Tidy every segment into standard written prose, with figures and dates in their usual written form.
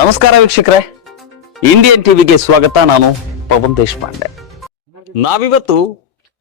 ನಮಸ್ಕಾರ ವೀಕ್ಷಕರೇ, ಇಂಡಿಯನ್ ಟಿವಿಗೆ ಸ್ವಾಗತ. ನಾನು ಪವನ್ ದೇಶಪಾಂಡೆ. ನಾವಿವತ್ತು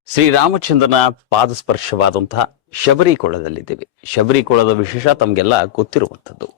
ಶ್ರೀರಾಮಚಂದ್ರನ ಪಾದಸ್ಪರ್ಶವಾದಂತಹ ಶಬರಿಕೊಳದಲ್ಲಿದ್ದೀವಿ. ಶಬರಿಕೊಳದ ವಿಶೇಷ ತಮಗೆಲ್ಲ ಗೊತ್ತಿರುವಂಥದ್ದು.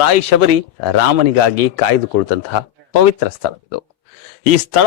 ತಾಯಿ ಶಬರಿ ರಾಮನಿಗಾಗಿ ಕಾಯ್ದುಕೊಳ್ತಂತಹ ಪವಿತ್ರ ಸ್ಥಳ ಇದು. ಈ ಸ್ಥಳ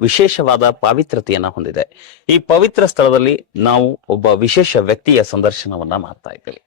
ವಿಶೇಷವಾದ ಪಾವಿತ್ರತೆಯನ್ನ ಹೊಂದಿದೆ. ಈ ಪವಿತ್ರ ಸ್ಥಳದಲ್ಲಿ ನಾವು ಒಬ್ಬ ವಿಶೇಷ ವ್ಯಕ್ತಿಯ ಸಂದರ್ಶನವನ್ನ ಮಾಡ್ತಾ ಇದ್ದೇವೆ.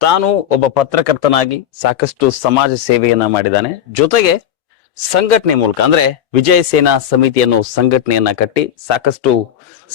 ತಾನು ಒಬ್ಬ ಪತ್ರಕರ್ತನಾಗಿ ಸಾಕಷ್ಟು ಸಮಾಜ ಸೇವೆಯನ್ನ ಮಾಡಿದ್ದಾನೆ. ಜೊತೆಗೆ ಸಂಘಟನೆ ಮೂಲಕ ಅಂದ್ರೆ ವಿಜಯ ಸೇನಾ ಸಮಿತಿ ಅನ್ನೋ ಸಂಘಟನೆಯನ್ನ ಕಟ್ಟಿ ಸಾಕಷ್ಟು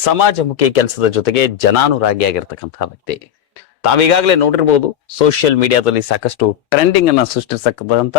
ಸಮಾಜಮುಖಿ ಕೆಲಸದ ಜೊತೆಗೆ ಜನಾನುರಾಗಿಯಾಗಿರ್ತಕ್ಕಂತಹ ವ್ಯಕ್ತಿ. ತಾವೀಗಾಗಲೇ ನೋಡಿರ್ಬೋದು, ಸೋಷಿಯಲ್ ಮೀಡಿಯಾದಲ್ಲಿ ಸಾಕಷ್ಟು ಟ್ರೆಂಡಿಂಗ್ ಅನ್ನ ಸೃಷ್ಟಿಸತಕ್ಕಂತ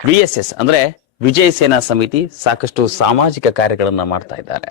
VSS ಅಂದ್ರೆ ವಿಜಯ ಸೇನಾ ಸಮಿತಿ ಸಾಕಷ್ಟು ಸಾಮಾಜಿಕ ಕಾರ್ಯಗಳನ್ನ ಮಾಡ್ತಾ ಇದ್ದಾರೆ.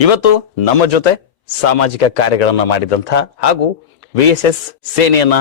ಇವತ್ತು ನಮ್ಮ ಜೊತೆ ಸಾಮಾಜಿಕ ಕಾರ್ಯಗಳನ್ನ ಮಾಡಿದಂತ ಹಾಗೂ VSS ಸೇನೆಯನ್ನ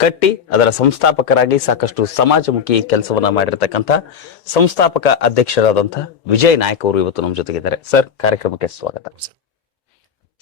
ಕಟ್ಟಿ ಅದರ ಸಂಸ್ಥಾಪಕರಾಗಿ ಸಾಕಷ್ಟು ಸಮಾಜಮುಖಿ ಕೆಲಸವನ್ನ ಮಾಡಿರ್ತಕ್ಕಂಥ ಸಂಸ್ಥಾಪಕ ಅಧ್ಯಕ್ಷರಾದಂಥ ವಿಜಯ್ ನಾಯಕ್ ಅವರು ಇವತ್ತು ನಮ್ಮ ಜೊತೆಗಿದ್ದಾರೆ. ಸರ್, ಕಾರ್ಯಕ್ರಮಕ್ಕೆ ಸ್ವಾಗತ.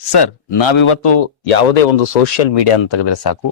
ಸರ್, ನಾವಿವತ್ತು ಯಾವುದೇ ಒಂದು ಸೋಷಿಯಲ್ ಮೀಡಿಯಾ ಅಂತ ತೆಗೆದ್ರೆ ಸಾಕು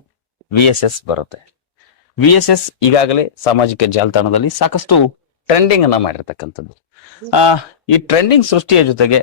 VSS ಬರುತ್ತೆ. VSS ಈಗಾಗಲೇ ಸಾಮಾಜಿಕ ಜಾಲತಾಣದಲ್ಲಿ ಸಾಕಷ್ಟು ಟ್ರೆಂಡಿಂಗ್ ಅನ್ನ ಮಾಡಿರ್ತಕ್ಕಂಥದ್ದು. ಈ ಟ್ರೆಂಡಿಂಗ್ ಸೃಷ್ಟಿಯ ಜೊತೆಗೆ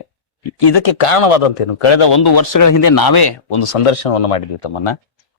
ಇದಕ್ಕೆ ಕಾರಣವಾದಂತೇನು? ಕಳೆದ 1 ವರ್ಷಗಳ ಹಿಂದೆ ನಾವೇ ಒಂದು ಸಂದರ್ಶನವನ್ನು ಮಾಡಿದ್ವಿ ತಮ್ಮನ್ನ.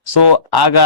ಸೊ ಆಗ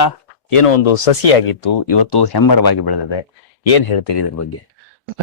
ಏನೋ ಒಂದು ಸಸಿಯಾಗಿತ್ತು, ಇವತ್ತು ಹೆಮ್ಮರವಾಗಿ ಬೆಳೆದಿದೆ. ಏನ್ ಹೇಳ್ತೀರಿ ಇದ್ರ ಬಗ್ಗೆ?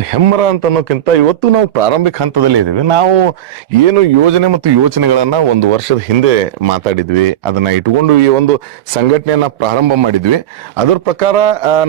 ಹೆಮ್ಮರ ಅಂತ ಅನ್ನೋಕ್ಕಿಂತ ಇವತ್ತು ನಾವು ಪ್ರಾರಂಭಿಕ ಹಂತದಲ್ಲಿ ಇದೀವಿ. ನಾವು ಏನು ಯೋಜನೆ ಮತ್ತು ಯೋಚನೆಗಳನ್ನ 1 ವರ್ಷದ ಹಿಂದೆ ಮಾತಾಡಿದ್ವಿ, ಅದನ್ನ ಇಟ್ಕೊಂಡು ಈ ಒಂದು ಸಂಘಟನೆಯನ್ನ ಪ್ರಾರಂಭ ಮಾಡಿದ್ವಿ. ಅದರ ಪ್ರಕಾರ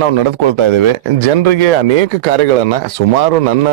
ನಾವು ನಡೆದುಕೊಳ್ತಾ ಇದ್ದೇವೆ. ಜನರಿಗೆ ಅನೇಕ ಕಾರ್ಯಗಳನ್ನ, ಸುಮಾರು ನನ್ನ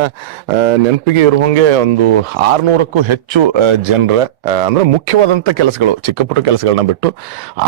ನೆನಪಿಗೆ ಇರುವಂಗೆ ಒಂದು 600ಕ್ಕೂ ಹೆಚ್ಚು ಜನರ ಅಂದ್ರೆ ಮುಖ್ಯವಾದಂತ ಕೆಲಸಗಳು, ಚಿಕ್ಕ ಪುಟ್ಟ ಕೆಲಸಗಳನ್ನ ಬಿಟ್ಟು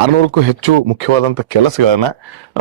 600ಕ್ಕೂ ಹೆಚ್ಚು ಮುಖ್ಯವಾದಂತ ಕೆಲಸಗಳನ್ನ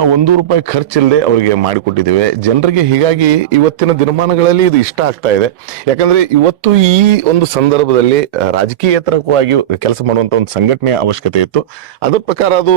₹1 ಖರ್ಚಿಲ್ಲದೆ ಅವರಿಗೆ ಮಾಡಿಕೊಟ್ಟಿದ್ದೇವೆ ಜನರಿಗೆ. ಹೀಗಾಗಿ ಇವತ್ತಿನ ದಿನಮಾನಗಳಲ್ಲಿ ಇದು ಇಷ್ಟ ಆಗ್ತಾ ಇದೆ. ಯಾಕಂದ್ರೆ ಇವತ್ತು ಈ ಒಂದು ಸಂದರ್ಭದಲ್ಲಿ ರಾಜಕೀಯೇತರವಾಗಿ ಕೆಲಸ ಮಾಡುವಂತ ಒಂದು ಸಂಘಟನೆಯ ಅವಶ್ಯಕತೆ ಇತ್ತು. ಅದ್ರ ಪ್ರಕಾರ ಅದು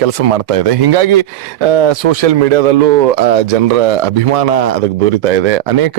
ಕೆಲಸ ಮಾಡ್ತಾ ಇದೆ. ಹೀಗಾಗಿ ಸೋಷಿಯಲ್ ಮೀಡಿಯಾದಲ್ಲೂ ಜನರ ಅಭಿಮಾನ ಅದಕ್ಕೆ ದೊರೀತಾ ಇದೆ. ಅನೇಕ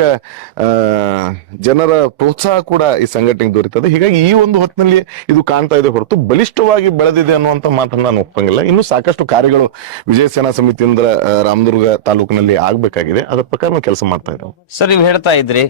ಜನರ ಪ್ರೋತ್ಸಾಹ ಕೂಡ ಈ ಸಂಘಟನೆಗೆ ದೊರೀತದೆ. ಹೀಗಾಗಿ ಈ ಒಂದು ಹೊತ್ತಿನಲ್ಲಿ ಇದು ಕಾಣ್ತಾ ಇದೆ ಹೊರತು ಬಲಿಷ್ಠವಾಗಿ ಬೆಳೆದಿದೆ ಅನ್ನುವಂತ ಮಾತನ್ನ ನಾನು ಒಪ್ಪಂಗಿಲ್ಲ. ಇನ್ನು ಸಾಕಷ್ಟು ಕಾರ್ಯಗಳು ವಿಜಯ ಸೇನಾ ಸಮಿತಿಯಿಂದ ರಾಮದುರ್ಗ ತಾಲೂಕಿನಲ್ಲಿ ಆಗ್ಬೇಕಾಗಿದೆ. ಅದರ ಪ್ರಕಾರ ನಾವು ಕೆಲಸ ಮಾಡ್ತಾ ಇದ್ದೇವೆ. ಸರ್, ನೀವು ಹೇಳ್ತಾ ಇದ್ರಿ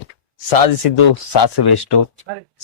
ಸಾಧಿಸಿದ್ದು ಸಾಸಿವೆಷ್ಟು,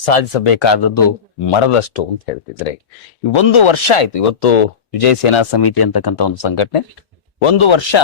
ಸಾಧಿಸಬೇಕಾದದ್ದು ಮರದಷ್ಟು ಅಂತ ಹೇಳ್ತಿದ್ರೆ. 1 ವರ್ಷ ಆಯ್ತು ಇವತ್ತು ವಿಜಯ ಸೇನಾ ಸಮಿತಿ ಅಂತಕ್ಕಂಥ ಒಂದು ಸಂಘಟನೆ 1 ವರ್ಷ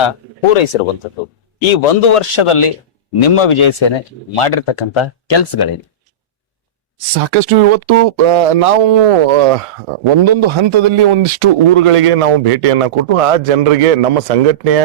ಪೂರೈಸಿರುವಂತದ್ದು. ಈ 1 ವರ್ಷದಲ್ಲಿ ನಿಮ್ಮ ವಿಜಯ ಸೇನೆ ಮಾಡಿರ್ತಕ್ಕಂಥ ಕೆಲಸಗಳೇನು? ಸಾಕಷ್ಟು. ಇವತ್ತು ನಾವು ಒಂದೊಂದು ಹಂತದಲ್ಲಿ ಒಂದಿಷ್ಟು ಊರುಗಳಿಗೆ ನಾವು ಭೇಟಿಯನ್ನ ಕೊಟ್ಟು ಆ ಜನರಿಗೆ ನಮ್ಮ ಸಂಘಟನೆಯ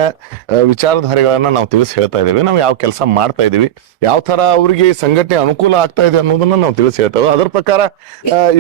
ವಿಚಾರಧಾರೆಗಳನ್ನ ನಾವು ತಿಳಿಸಿ ಹೇಳ್ತಾ ಇದ್ದೇವೆ. ನಾವು ಯಾವ ಕೆಲಸ ಮಾಡ್ತಾ ಇದೀವಿ, ಯಾವ ತರ ಅವರಿಗೆ ಸಂಘಟನೆ ಅನುಕೂಲ ಆಗ್ತಾ ಇದೆ ಅನ್ನೋದನ್ನ ನಾವು ತಿಳಿಸಿ ಹೇಳ್ತೇವೆ. ಅದರ ಪ್ರಕಾರ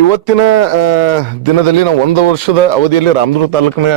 ಇವತ್ತಿನ ದಿನದಲ್ಲಿ ನಾವು 1 ವರ್ಷದ ಅವಧಿಯಲ್ಲಿ ರಾಮದುರ್ಗ ತಾಲೂಕಿನ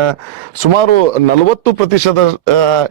ಸುಮಾರು 40%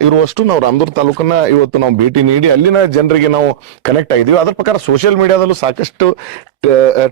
ಇರುವಷ್ಟು ನಾವು ರಾಮದುರ್ಗ ತಾಲೂಕನ್ನ ಇವತ್ತು ನಾವು ಭೇಟಿ ನೀಡಿ ಅಲ್ಲಿನ ಜನರಿಗೆ ನಾವು ಕನೆಕ್ಟ್ ಆಗಿದ್ದೀವಿ. ಅದರ ಪ್ರಕಾರ ಸೋಷಿಯಲ್ ಮೀಡಿಯಾದಲ್ಲೂ ಸಾಕಷ್ಟು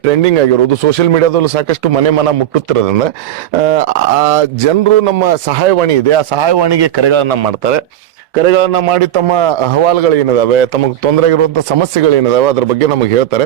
ಟ್ರೆಂಡಿಂಗ್ ಆಗಿರೋದು, ಸೋಷಿಯಲ್ ಮೀಡಿಯಾದಲ್ಲೂ ಸಾಕಷ್ಟು ಮನೆ ಮುಟ್ಟುತ್ತಿರೋದ್ರಿಂದ ಆ ಜನರು ನಮ್ಮ ಸಹಾಯವಾಣಿ ಇದೆ, ಆ ಸಹಾಯವಾಣಿಗೆ ಕರೆಗಳನ್ನ ಮಾಡ್ತಾರೆ. ಕರೆಗಳನ್ನ ಮಾಡಿ ತಮ್ಮ ಅಹವಾಲುಗಳು ಏನಿದಾವೆ, ತಮಗೆ ತೊಂದರೆ ಆಗಿರುವಂತಹ ಸಮಸ್ಯೆಗಳು ಏನಿದಾವೆ ಅದ್ರ ಬಗ್ಗೆ ನಮಗೆ ಹೇಳ್ತಾರೆ.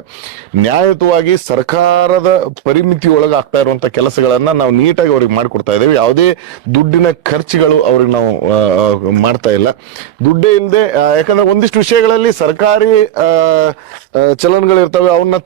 ನ್ಯಾಯಯುತವಾಗಿ ಸರ್ಕಾರದ ಪರಿಮಿತಿ ಒಳಗೆ ಆಗ್ತಾ ಇರುವಂತಹ ಕೆಲಸಗಳನ್ನ ನಾವು ನೀಟಾಗಿ ಅವ್ರಿಗೆ ಮಾಡಿಕೊಡ್ತಾ ಇದ್ದೇವೆ. ಯಾವುದೇ ದುಡ್ಡಿನ ಖರ್ಚುಗಳು ಅವ್ರಿಗೆ ನಾವು ಮಾಡ್ತಾ ಇಲ್ಲ. ದುಡ್ಡೇ ಇಲ್ಲದೆ, ಯಾಕಂದ್ರೆ ಒಂದಿಷ್ಟು ವಿಷಯಗಳಲ್ಲಿ ಸರ್ಕಾರಿ ಚಲನ್ಗಳಿರ್ತವೆ, ಅವನ್ನ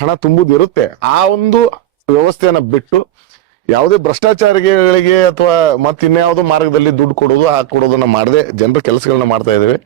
ಹಣ ತುಂಬುದಿರುತ್ತೆ. ಆ ಒಂದು ವ್ಯವಸ್ಥೆಯನ್ನ ಬಿಟ್ಟು ಯಾವುದೇ ಭ್ರಷ್ಟಾಚಾರಿಗಳಿಗೆ ಅಥವಾ ಮತ್ತೆ ಇನ್ಯಾವುದೋ ಮಾರ್ಗದಲ್ಲಿ ದುಡ್ಡು ಕೊಡೋದು ಹಾಕೊಡೋದನ್ನ ಮಾಡದೆ ಜನರ ಕೆಲಸಗಳನ್ನ ಮಾಡ್ತಾ ಇದ್ದೇವೆ.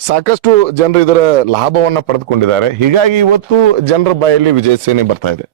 ಸಾಕಷ್ಟು ಜನರು ಇದರ ಲಾಭವನ್ನ ಪಡೆದುಕೊಂಡಿದ್ದಾರೆ. ಹೀಗಾಗಿ ಇವತ್ತು ಜನರ ಬಾಯಲ್ಲಿ ವಿಜಯ ಸೇನೆ ಬರ್ತಾ ಇದೆ.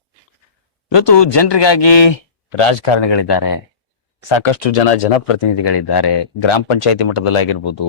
ಇವತ್ತು ಜನರಿಗಾಗಿ ರಾಜಕಾರಣಿಗಳಿದ್ದಾರೆ, ಸಾಕಷ್ಟು ಜನಪ್ರತಿನಿಧಿಗಳಿದ್ದಾರೆ. ಗ್ರಾಮ ಪಂಚಾಯತಿ ಮಟ್ಟದಲ್ಲಾಗಿರ್ಬೋದು,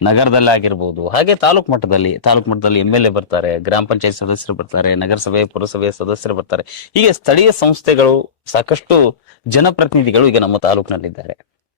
ನಗರದಲ್ಲಾಗಿರ್ಬೋದು, ಹಾಗೆ ತಾಲೂಕ್ ಮಟ್ಟದಲ್ಲಿ MLA ಬರ್ತಾರೆ, ಗ್ರಾಮ ಪಂಚಾಯತ್ ಸದಸ್ಯರು ಬರ್ತಾರೆ, ನಗರಸಭೆ ಪುರಸಭೆ ಸದಸ್ಯರು ಬರ್ತಾರೆ. ಹೀಗೆ ಸ್ಥಳೀಯ ಸಂಸ್ಥೆಗಳು, ಸಾಕಷ್ಟು ಜನಪ್ರತಿನಿಧಿಗಳು ಈಗ ನಮ್ಮ ತಾಲೂಕಿನಲ್ಲಿದ್ದಾರೆ.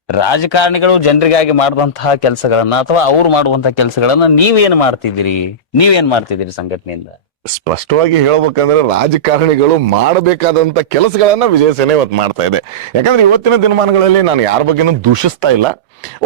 ರಾಜಕಾರಣಿಗಳು ಜನರಿಗಾಗಿ ಮಾಡುವಂತಹ ಕೆಲಸಗಳನ್ನ ಅಥವಾ ಅವ್ರು ಮಾಡುವಂತಹ ಕೆಲಸಗಳನ್ನ ನೀವೇನ್ ಮಾಡ್ತಿದ್ದೀರಿ ಸಂಘಟನೆಯಿಂದ? ಸ್ಪಷ್ಟವಾಗಿ ಹೇಳ್ಬೇಕಂದ್ರೆ ರಾಜಕಾರಣಿಗಳು ಮಾಡಬೇಕಾದಂತ ಕೆಲಸಗಳನ್ನ ವಿಜಯ ಸೇನೆ ಇವತ್ತು ಮಾಡ್ತಾ ಇದೆ. ಯಾಕಂದ್ರೆ ಇವತ್ತಿನ ದಿನಮಾನಗಳಲ್ಲಿ ನಾನು ಯಾರ ಬಗ್ಗೆನೂ ದೂಷಿಸ್ತಾ ಇಲ್ಲ.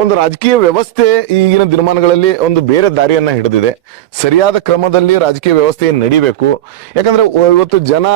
ಒಂದು ರಾಜಕೀಯ ವ್ಯವಸ್ಥೆ ಈಗಿನ ದಿನಮಾನಗಳಲ್ಲಿ ಒಂದು ಬೇರೆ ದಾರಿಯನ್ನ ಹಿಡಿದಿದೆ. ಸರಿಯಾದ ಕ್ರಮದಲ್ಲಿ ರಾಜಕೀಯ ವ್ಯವಸ್ಥೆ ನಡಿಬೇಕು. ಯಾಕಂದ್ರೆ ಇವತ್ತು ಜನ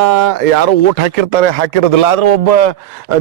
ಯಾರೋ ಓಟ್ ಹಾಕಿರೋದಿಲ್ಲ, ಆದ್ರೆ ಒಬ್ಬ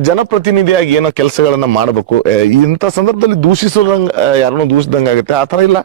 ಜನಪ್ರತಿನಿಧಿಯಾಗಿ ಏನೋ ಕೆಲಸಗಳನ್ನ ಮಾಡಬೇಕು. ಇಂಥ ಸಂದರ್ಭದಲ್ಲಿ ದೂಷಿಸೋದಂಗ ಯಾರನ್ನೂ ದೂಷಿದಂಗಾಗುತ್ತೆ, ಆ ತರ ಇಲ್ಲ.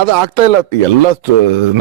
ಅದು ಆಗ್ತಾ ಇಲ್ಲ. ಎಲ್ಲ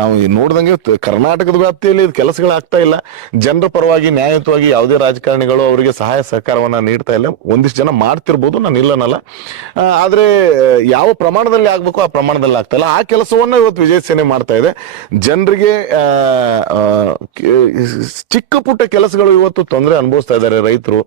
ನಾವು ನೋಡ್ದಂಗೆ ಕರ್ನಾಟಕದ ವ್ಯಾಪ್ತಿಯಲ್ಲಿ ಕೆಲಸಗಳು ಆಗ್ತಾ ಇಲ್ಲ. ಜನರ ಪರವಾಗಿ ನ್ಯಾಯಯುತವಾಗಿ ಯಾವುದೇ ರಾಜಕಾರಣಿಗಳು ಅವರಿಗೆ ಸಹಾಯ ಸಹಕಾರವನ್ನ ನೀಡ್ತಾ ಇಲ್ಲ. ಒಂದಿಷ್ಟು ಜನ ಮಾಡ್ತಿರ್ಬೋದು, ನಾನು ಇಲ್ಲನಲ್ಲ, ಆದ್ರೆ ಯಾವ ಪ್ರಮಾಣದಲ್ಲಿ ಆಗ್ಬೇಕು ಆ ಪ್ರಮಾಣದಲ್ಲಿ ಆಗ್ತಾ ಇಲ್ಲ. ಆ ಕೆಲಸವನ್ನ ಇವತ್ತು ವಿಜಯ ಸೇನೆ ಮಾಡ್ತಾ ಇದೆ. ಜನರಿಗೆ ಚಿಕ್ಕ ಪುಟ್ಟ ಕೆಲಸಗಳು ಇವತ್ತು ತೊಂದರೆ ಅನುಭವಿಸ್ತಾ ಇದ್ದಾರೆ ರೈತರು.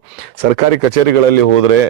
ಸರ್ಕಾರಿ ಕಚೇರಿಗಳಲ್ಲಿ ಹೋದ್ರೆ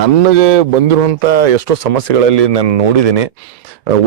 ನನಗೆ ಬಂದಿರುವಂತ ಎಷ್ಟೋ ಸಮಸ್ಯೆಗಳಲ್ಲಿ ನಾನು ನೋಡಿದ್ದೀನಿ.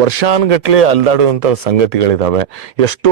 ವರ್ಷಾನುಗಟ್ಲೆ ಅಲ್ದಾಡುವಂತ ಸಂಗತಿಗಳಿದಾವೆ. ಎಷ್ಟೋ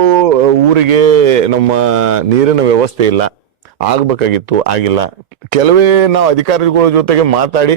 ಊರಿಗೆ ನಮ್ಮ ನೀರಿನ ವ್ಯವಸ್ಥೆ ಇಲ್ಲ, ಆಗ್ಬೇಕಾಗಿತ್ತು, ಆಗಿಲ್ಲ. ಕೆಲವೇ ನಾವು ಅಧಿಕಾರಿಗಳ ಜೊತೆಗೆ ಮಾತಾಡಿ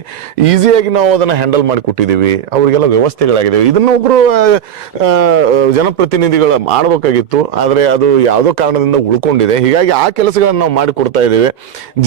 ಈಸಿಯಾಗಿ ನಾವು ಅದನ್ನ ಹ್ಯಾಂಡಲ್ ಮಾಡಿ ಕೊಟ್ಟಿದ್ದೀವಿ, ಅವ್ರಿಗೆಲ್ಲ ವ್ಯವಸ್ಥೆಗಳಾಗಿದೆ. ಇದನ್ನ ಒಬ್ರು ಜನಪ್ರತಿನಿಧಿಗಳು ಮಾಡ್ಬೇಕಾಗಿತ್ತು, ಆದ್ರೆ ಅದು ಯಾವುದೋ ಕಾರಣದಿಂದ ಉಳ್ಕೊಂಡಿದೆ. ಹೀಗಾಗಿ ಆ ಕೆಲಸಗಳನ್ನ ನಾವು ಮಾಡಿ ಕೊಡ್ತಾ ಇದ್ದೇವೆ.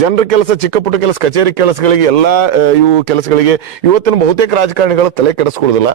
ಜನರ ಕೆಲಸ, ಚಿಕ್ಕ ಪುಟ್ಟ ಕೆಲಸ, ಕಚೇರಿ ಕೆಲಸಗಳಿಗೆ, ಎಲ್ಲಾ ಇವು ಕೆಲಸಗಳಿಗೆ ಇವತ್ತಿನ ಬಹುತೇಕ ರಾಜಕಾರಣಿಗಳು ತಲೆ ಕೆಡಿಸ್ಕೊಳ್ಳೋದಿಲ್ಲ.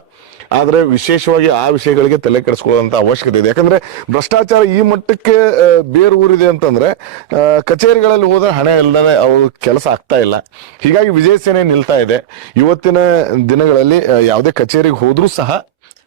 ಆದ್ರೆ ವಿಶೇಷವಾಗಿ ಆ ವಿಷಯಗಳಿಗೆ ತಲೆ ಕೆಡಿಸ್ಕೊಳ್ಳುವಂತ ಅವಶ್ಯಕತೆ ಇದೆ. ಯಾಕಂದ್ರೆ ಭ್ರಷ್ಟಾಚಾರ ಈ ಮಟ್ಟಕ್ಕೆ ಬೇರು ಊರಿದೆ ಅಂತಂದ್ರೆ ಕಚೇರಿಗಳಲ್ಲಿ ಹೋದ್ರೆ ಹಣ ಇಲ್ಲದೆ ಅವ್ರ ಕೆಲಸ ಆಗ್ತಾ ಇಲ್ಲ. ಹೀಗಾಗಿ ವಿಜಯ ಸೇನೆ ನಿಲ್ತಾ ಇದೆ. ಇವತ್ತಿನ ದಿನಗಳಲ್ಲಿ ಯಾವುದೇ ಕಚೇರಿಗೆ ಹೋದ್ರೂ ಸಹ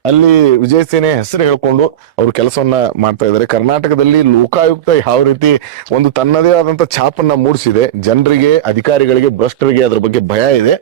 ಅಲ್ಲಿ ವಿಜಯ ಸೇನೆ ಹೆಸರು ಹೇಳ್ಕೊಂಡು ಅವರು ಕೆಲಸವನ್ನ ಮಾಡ್ತಾ ಇದ್ದಾರೆ. ಕರ್ನಾಟಕದಲ್ಲಿ ಲೋಕಾಯುಕ್ತ ಯಾವ ರೀತಿ ಒಂದು ತನ್ನದೇ ಆದಂತ ಛಾಪನ್ನ ಮೂಡಿಸಿದೆ, ಜನರಿಗೆ, ಅಧಿಕಾರಿಗಳಿಗೆ, ಭ್ರಷ್ಟರಿಗೆ ಅದ್ರ ಬಗ್ಗೆ ಭಯ ಇದೆ.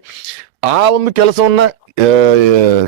ಆ ಒಂದು ಕೆಲಸವನ್ನ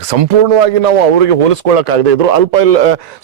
ಸಂಪೂರ್ಣವಾಗಿ ನಾವು ಅವರಿಗೆ ಹೋಲಿಸ್ಕೊಳ್ಳಕ್ಕಾಗದೇ ಇದ್ರು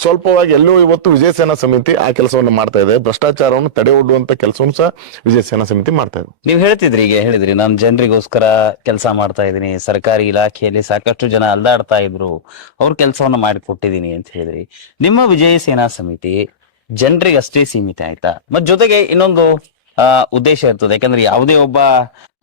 ಸ್ವಲ್ಪವಾಗಿ ಎಲ್ಲೋ ಇವತ್ತು ವಿಜಯ ಸೇನಾ ಸಮಿತಿ ಆ ಕೆಲಸವನ್ನು ಮಾಡ್ತಾ ಇದೆ. ಭ್ರಷ್ಟಾಚಾರವನ್ನು ತಡೆ ಒಡ್ಡುವಂತ ಕೆಲಸವನ್ನು ಸಹ ವಿಜಯ ಸೇನಾ ಸಮಿತಿ ಮಾಡ್ತಾ ಇದೆ. ನೀವ್ ಹೇಳ್ತಿದ್ರಿ, ಈಗ ಹೇಳಿದ್ರಿ, ನಾನು ಜನರಿಗೋಸ್ಕರ ಕೆಲಸ ಮಾಡ್ತಾ ಇದ್ದೀನಿ, ಸರ್ಕಾರಿ ಇಲಾಖೆಯಲ್ಲಿ ಸಾಕಷ್ಟು ಜನ ಅಲ್ದಾಡ್ತಾ ಇದ್ರು, ಅವ್ರ ಕೆಲಸವನ್ನ ಮಾಡಿಕೊಟ್ಟಿದ್ದೀನಿ ಅಂತ ಹೇಳಿದ್ರಿ. ನಿಮ್ಮ ವಿಜಯ ಸೇನಾ ಸಮಿತಿ ಜನರಿಗೆ ಅಷ್ಟೇ ಸೀಮಿತ ಆಯ್ತಾ? ಮತ್ ಜೊತೆಗೆ ಇನ್ನೊಂದು ಉದ್ದೇಶ ಇರ್ತದೆ. ಯಾಕಂದ್ರೆ ಯಾವುದೇ ಒಬ್ಬ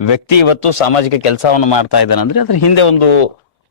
ವ್ಯಕ್ತಿ ಇವತ್ತು ಸಾಮಾಜಿಕ ಕೆಲಸವನ್ನು ಮಾಡ್ತಾ ಇದ್ದಾನೆ ಅಂದ್ರೆ ಅದ್ರ ಹಿಂದೆ ಒಂದು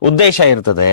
ಉದ್ದೇಶ ಇರ್ತದೆ.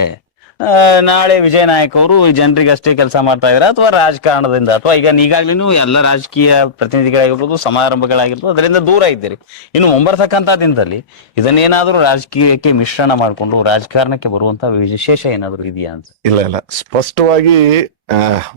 ನಾಳೆ ವಿಜಯ ನಾಯಕ್ ಅವರು ಜನರಿಗೆ ಅಷ್ಟೇ ಕೆಲಸ ಮಾಡ್ತಾ ಇದಾರೆ, ಅಥವಾ ರಾಜಕಾರಣದಿಂದ, ಅಥವಾ ಈಗಾಗ್ಲೂ ಎಲ್ಲ ರಾಜಕೀಯ ಪ್ರತಿನಿಧಿಗಳಾಗಿರ್ಬೋದು, ಸಮಾರಂಭಗಳಾಗಿರ್ಬೋದು, ಅದರಿಂದ ದೂರ ಇದ್ದೀರಿ. ಇನ್ನು ಮುಂಬರ್ತಕ್ಕಂಥ ದಿನದಲ್ಲಿ ಇದನ್ನೇನಾದ್ರೂ ರಾಜಕೀಯಕ್ಕೆ ಮಿಶ್ರಣ ಮಾಡಿಕೊಂಡು ರಾಜಕಾರಣಕ್ಕೆ ಬರುವಂತ ವಿಶೇಷ ಏನಾದ್ರು ಇದೆಯಾ ಅಂತ? ಇಲ್ಲ, ಸ್ಪಷ್ಟವಾಗಿ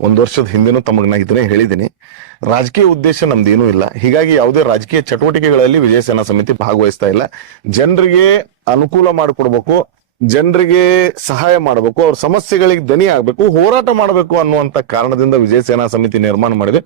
ಒಂದು ವರ್ಷದ ಹಿಂದೆನೂ ತಮಗೆ ನಾ ಇದನ್ನೇ ಹೇಳಿದ್ದೀನಿ. ರಾಜಕೀಯ ಉದ್ದೇಶ ನಮ್ದೇನೂ ಇಲ್ಲ. ಹೀಗಾಗಿ ಯಾವುದೇ ರಾಜಕೀಯ ಚಟುವಟಿಕೆಗಳಲ್ಲಿ ವಿಜಯ ಸೇನಾ ಸಮಿತಿ ಭಾಗವಹಿಸ್ತಾ ಇಲ್ಲ. ಜನರಿಗೆ ಅನುಕೂಲ ಮಾಡಿಕೊಡ್ಬೇಕು, ಜನರಿಗೆ ಸಹಾಯ ಮಾಡಬೇಕು, ಅವ್ರ ಸಮಸ್ಯೆಗಳಿಗೆ ದನಿ ಆಗ್ಬೇಕು, ಹೋರಾಟ ಮಾಡಬೇಕು ಅನ್ನುವಂತ ಕಾರಣದಿಂದ ವಿಜಯ ಸೇನಾ ಸಮಿತಿ ನಿರ್ಮಾಣ ಮಾಡಿದೆ.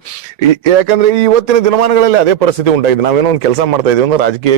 ಯಾಕಂದ್ರೆ ಇವತ್ತಿನ ದಿನಮಾನಗಳಲ್ಲಿ ಅದೇ ಪರಿಸ್ಥಿತಿ ಉಂಟಾಗಿದೆ. ನಾವೇನೋ ಒಂದು ಕೆಲಸ ಮಾಡ್ತಾ ಇದೀವಿ ಒಂದು ರಾಜಕೀಯ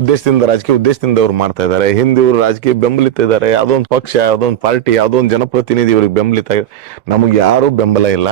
ಉದ್ದೇಶದಿಂದ ಅವ್ರು ಮಾಡ್ತಾ ಇದ್ದಾರೆ. ಹಿಂದೆ ಇವರು ರಾಜಕೀಯ ಬೆಂಬಲಿತ ಇದ್ದಾರೆ, ಅದೊಂದು ಪಕ್ಷ, ಅದೊಂದು ಪಾರ್ಟಿ, ಅದೊಂದು ಜನಪ್ರತಿನಿಧಿ ಇವ್ರಿಗೆ ಬೆಂಬಲಿತ. ನಮಗೆ ಯಾರು ಬೆಂಬಲ ಇಲ್ಲ.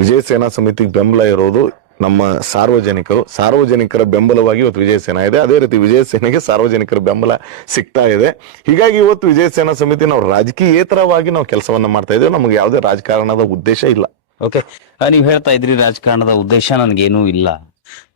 ವಿಜಯ ಸೇನಾ ಸಮಿತಿಗೆ ಬೆಂಬಲ ಇರೋದು ನಮ್ಮ ಸಾರ್ವಜನಿಕರ ಬೆಂಬಲವಾಗಿ ಇವತ್ತು ವಿಜಯ ಸೇನಾ ಇದೆ. ಅದೇ ರೀತಿ ವಿಜಯ ಸೇನೆಗೆ ಸಾರ್ವಜನಿಕರ ಬೆಂಬಲ ಸಿಗ್ತಾ ಇದೆ. ಹೀಗಾಗಿ ಇವತ್ತು ವಿಜಯ ಸೇನಾ ಸಮಿತಿ ನಾವು ರಾಜಕೀಯೇತರವಾಗಿ ನಾವು ಕೆಲಸವನ್ನ ಮಾಡ್ತಾ ಇದ್ದೇವೆ. ನಮಗೆ ಯಾವುದೇ ರಾಜಕಾರಣದ ಉದ್ದೇಶ ಇಲ್ಲ. ಓಕೆ, ನೀವ್ ಹೇಳ್ತಾ ಇದ್ರಿ ರಾಜಕಾರಣದ ಉದ್ದೇಶ ನನಗೇನೂ ಇಲ್ಲ,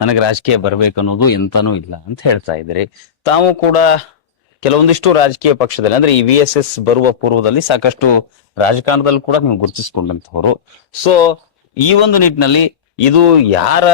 ನನಗೆ ರಾಜಕೀಯ ಬರ್ಬೇಕು ಅನ್ನೋದು ಎಂತಾನೂ ಇಲ್ಲ ಅಂತ ಹೇಳ್ತಾ ಇದ್ರಿ. ತಾವು ಕೂಡ ಕೆಲವೊಂದಿಷ್ಟು ರಾಜಕೀಯ ಪಕ್ಷದಲ್ಲಿ, ಅಂದ್ರೆ ಈ VSS ಬರುವ ಪೂರ್ವದಲ್ಲಿ ಸಾಕಷ್ಟು ರಾಜಕಾರಣದಲ್ಲಿ ಕೂಡ ನೀವು ಗುರುತಿಸಿಕೊಂಡಂತವರು. ಸೊ ಈ ಒಂದು ನಿಟ್ಟಿನಲ್ಲಿ ಇದು ಯಾರ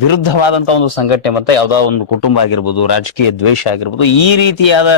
ವಿರುದ್ಧವಾದಂತ ಒಂದು ಸಂಘಟನೆ, ಮತ್ತೆ ಯಾವ್ದೋ ಒಂದು ಕುಟುಂಬ ಆಗಿರ್ಬೋದು, ರಾಜಕೀಯ ದ್ವೇಷ ಆಗಿರ್ಬೋದು, ಈ ರೀತಿಯಾದ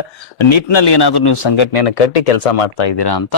ನಿಟ್ಟಿನಲ್ಲಿ ಏನಾದ್ರು ನೀವು ಸಂಘಟನೆಯನ್ನ ಕಟ್ಟಿ ಕೆಲಸ ಮಾಡ್ತಾ ಇದ್ದೀರಾ ಅಂತ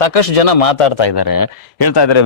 ಸಾಕಷ್ಟು ಜನ ಮಾತಾಡ್ತಾ ಇದ್ದಾರೆ, ಹೇಳ್ತಾ ಇದಾರೆ.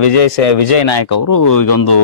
ವಿಜಯ್ ನಾಯಕ್ ಅವರು ಈಗ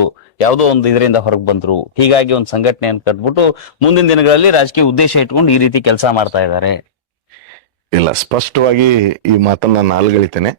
ಯಾವುದೋ ಒಂದು ಇದರಿಂದ ಹೊರಗೆ ಬಂದ್ರು, ಹೀಗಾಗಿ ಒಂದು ಸಂಘಟನೆಯನ್ನು ಕಟ್ಬಿಟ್ಟು ಮುಂದಿನ ದಿನಗಳಲ್ಲಿ ರಾಜಕೀಯ ಉದ್ದೇಶ ಇಟ್ಕೊಂಡು ಈ ರೀತಿ ಕೆಲಸ ಮಾಡ್ತಾ ಇದ್ದಾರೆ. ಇಲ್ಲ, ಸ್ಪಷ್ಟವಾಗಿ ಈ ಮಾತನ್ನ ನಾನು ಅಲ್ಗಳಿತೇನೆ.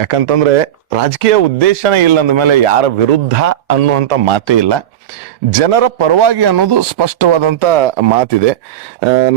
ಯಾಕಂತಂದ್ರೆ ರಾಜಕೀಯ ಉದ್ದೇಶನೇ ಇಲ್ಲ ಅಂದ್ಮೇಲೆ ಯಾರ ವಿರುದ್ಧ ಅನ್ನುವಂತ ಮಾತೇ ಇಲ್ಲ. ಜನರ ಪರವಾಗಿ ಅನ್ನೋದು ಸ್ಪಷ್ಟವಾದಂತ ಮಾತಿದೆ.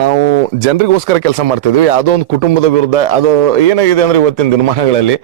ನಾವು ಜನರಿಗೋಸ್ಕರ ಕೆಲಸ ಮಾಡ್ತಾ ಇದ್ವಿ, ಯಾವುದೋ ಒಂದು ಕುಟುಂಬದ ವಿರುದ್ಧ. ಅದು ಏನಾಗಿದೆ ಅಂದ್ರೆ ಇವತ್ತಿನ ದಿನಮಾನಗಳಲ್ಲಿ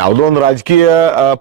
ಯಾವುದೋ ಒಂದು ರಾಜಕೀಯ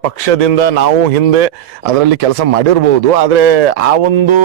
ಪಕ್ಷದಿಂದ ನಾವು ಹಿಂದೆ ಅದರಲ್ಲಿ ಕೆಲಸ ಮಾಡಿರಬಹುದು, ಆದ್ರೆ ಆ ಒಂದು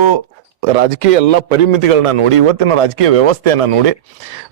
ರಾಜಕೀಯ ಎಲ್ಲ ಪರಿಮಿತಿಗಳನ್ನ ನೋಡಿ, ಇವತ್ತಿನ ರಾಜಕೀಯ ವ್ಯವಸ್ಥೆಯನ್ನ ನೋಡಿ,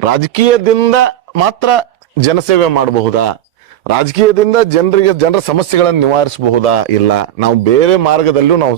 ರಾಜಕೀಯದಿಂದ ಮಾತ್ರ ಜನಸೇವೆ ಮಾಡಬಹುದಾ, ರಾಜಕೀಯದಿಂದ ಜನರ ಸಮಸ್ಯೆಗಳನ್ನು ನಿವಾರಿಸಬಹುದಾ? ಇಲ್ಲ. ನಾವು ಬೇರೆ ಮಾರ್ಗದಲ್ಲೂ ನಾವು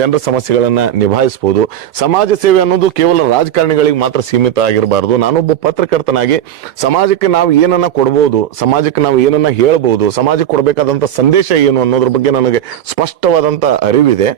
ಜನರ ಸಮಸ್ಯೆಗಳನ್ನ ನಿಭಾಯಿಸಬಹುದು. ಸಮಾಜ ಸೇವೆ ಅನ್ನೋದು ಕೇವಲ ರಾಜಕಾರಣಿಗಳಿಗೆ ಮಾತ್ರ ಸೀಮಿತ ಆಗಿರಬಾರದು. ನಾನೊಬ್ಬ ಪತ್ರಕರ್ತನಾಗಿ ಸಮಾಜಕ್ಕೆ ನಾವು ಏನನ್ನ ಕೊಡಬಹುದು, ಸಮಾಜಕ್ಕೆ ನಾವು ಏನನ್ನ ಹೇಳ್ಬಹುದು, ಸಮಾಜಕ್ಕೆ ಕೊಡಬೇಕಾದಂತ ಸಂದೇಶ ಏನು ಅನ್ನೋದ್ರ ಬಗ್ಗೆ ನನಗೆ ಸ್ಪಷ್ಟವಾದಂತ ಅರಿವಿದೆ.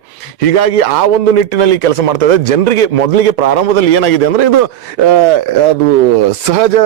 ಹೀಗಾಗಿ ಆ ಒಂದು ನಿಟ್ಟಿನಲ್ಲಿ ಕೆಲಸ ಮಾಡ್ತಾ ಇದ್ದಾರೆ. ಜನರಿಗೆ ಮೊದಲಿಗೆ ಪ್ರಾರಂಭದಲ್ಲಿ ಏನಾಗಿದೆ ಅಂದ್ರೆ ಅದು ಸಹಜ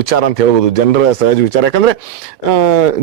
ವಿಚಾರ ಅಂತ ಹೇಳ್ಬೋದು, ಜನರ ಸಹಜ ವಿಚಾರ. ಯಾಕಂದ್ರೆ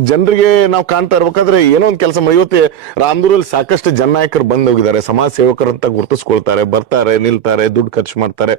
ಜನರಿಗೆ ನಾವು ಕಾಣ್ತಾ ಇರ್ಬೇಕಾದ್ರೆ ಏನೋ ಒಂದು ಕೆಲಸ ಇವತ್ತು ರಾಮದುರಲ್ಲಿ ಸಾಕಷ್ಟು ಜನನಾಯಕರು ಬಂದ್ ಹೋಗಿದ್ದಾರೆ, ಸಮಾಜ ಸೇವಕರಂತ ಗುರುತಿಸ್ಕೊಳ್ತಾರೆ, ಬರ್ತಾರೆ, ನಿಲ್ತಾರೆ, ದುಡ್ಡು ಖರ್ಚು ಮಾಡ್ತಾರೆ,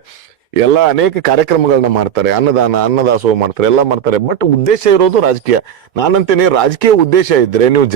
ಎಲ್ಲ ಅನೇಕ ಕಾರ್ಯಕ್ರಮಗಳನ್ನ ಮಾಡ್ತಾರೆ, ಅನ್ನದಾಸೋಹ ಮಾಡ್ತಾರೆ, ಎಲ್ಲ ಮಾಡ್ತಾರೆ. ಬಟ್ ಉದ್ದೇಶ ಇರೋದು ರಾಜಕೀಯ. ನಾನಂತೇನೆ ರಾಜಕೀಯ ಉದ್ದೇಶ ಇದ್ರೆ ನೀವು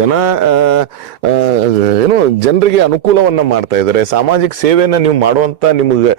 ಜನರಿಗೆ ಅನುಕೂಲವನ್ನ ಮಾಡ್ತಾ ಇದ್ದಾರೆ, ಸಾಮಾಜಿಕ ಸೇವೆಯನ್ನ ನೀವು ಮಾಡುವಂತ ನಿಮ್ಗೆ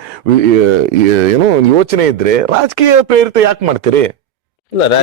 ಯೋಚನೆ ಇದ್ರೆ ರಾಜಕೀಯ ಪ್ರೇರಿತ ಯಾಕೆ ಮಾಡ್ತೀರಿ?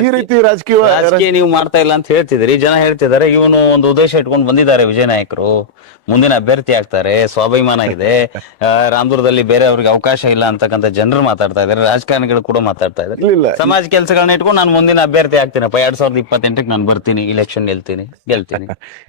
ಈ ರೀತಿ ರಾಜಕೀಯ ನೀವು ಮಾಡ್ತಾ ಇಲ್ಲ ಅಂತ ಹೇಳ್ತಿದ್ರಿ. ಜನ ಹೇಳ್ತಿದ್ದಾರೆ ಇವನು ಒಂದು ಉದ್ದೇಶ ಇಟ್ಕೊಂಡು ಬಂದಿದ್ದಾರೆ ವಿಜಯ ನಾಯಕರು, ಮುಂದಿನ ಅಭ್ಯರ್ಥಿ ಆಗ್ತಾರೆ, ಸ್ವಾಭಿಮಾನ ಇದೆ, ರಾಮದುರ್ಗದಲ್ಲಿ ಬೇರೆ ಅವ್ರಿಗೆ ಅವಕಾಶ ಇಲ್ಲ ಅಂತಕ್ಕಂಥ ಜನರು ಮಾತಾಡ್ತಾ ಇದಾರೆ, ರಾಜಕಾರಣಿಗಳು ಕೂಡ ಮಾತಾಡ್ತಾ ಇದ್ದಾರೆ. ಸಮಾಜ ಕೆಲಸಗಳನ್ನ ಇಟ್ಕೊಂಡು ನಾನು ಮುಂದಿನ ಅಭ್ಯರ್ಥಿ ಆಗ್ತೀನಪ್ಪ, 2028ಕ್ಕೆ ನಾನು ಬರ್ತೀನಿ, ಇಲೆಕ್ಷನ್ ಗೆಲ್ತೀನಿ.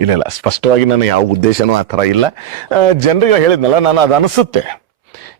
ಇಲ್ಲ, ಸ್ಪಷ್ಟವಾಗಿ ನಾನು ಯಾವ ಉದ್ದೇಶನೂ ಆ ತರ ಇಲ್ಲ. ಜನರಿಗೆ ಹೇಳಿದ್ನಲ್ಲ, ನಾನು ಅದು ಅನಿಸುತ್ತೆ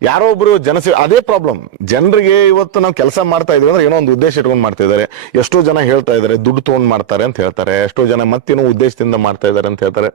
ಯಾರೋ ಒಬ್ರು ಜನಸೇವೆ, ಅದೇ ಪ್ರಾಬ್ಲಮ್. ಜನರಿಗೆ ಇವತ್ತು ನಾವು ಕೆಲಸ ಮಾಡ್ತಾ ಇದೀವಿ ಅಂದ್ರೆ ಏನೋ ಒಂದು ಉದ್ದೇಶ ಇಟ್ಕೊಂಡು ಮಾಡ್ತಾ ಇದಾರೆ. ಎಷ್ಟೋ ಜನ ಹೇಳ್ತಾ ಇದಾರೆ ದುಡ್ಡು ತಗೊಂಡ್ ಮಾಡ್ತಾರೆ ಅಂತ ಹೇಳ್ತಾರೆ, ಎಷ್ಟೋ ಜನ ಮತ್ತೇನೋ ಉದ್ದೇಶದಿಂದ ಮಾಡ್ತಾ ಇದಾರೆ ಅಂತ ಹೇಳ್ತಾರೆ.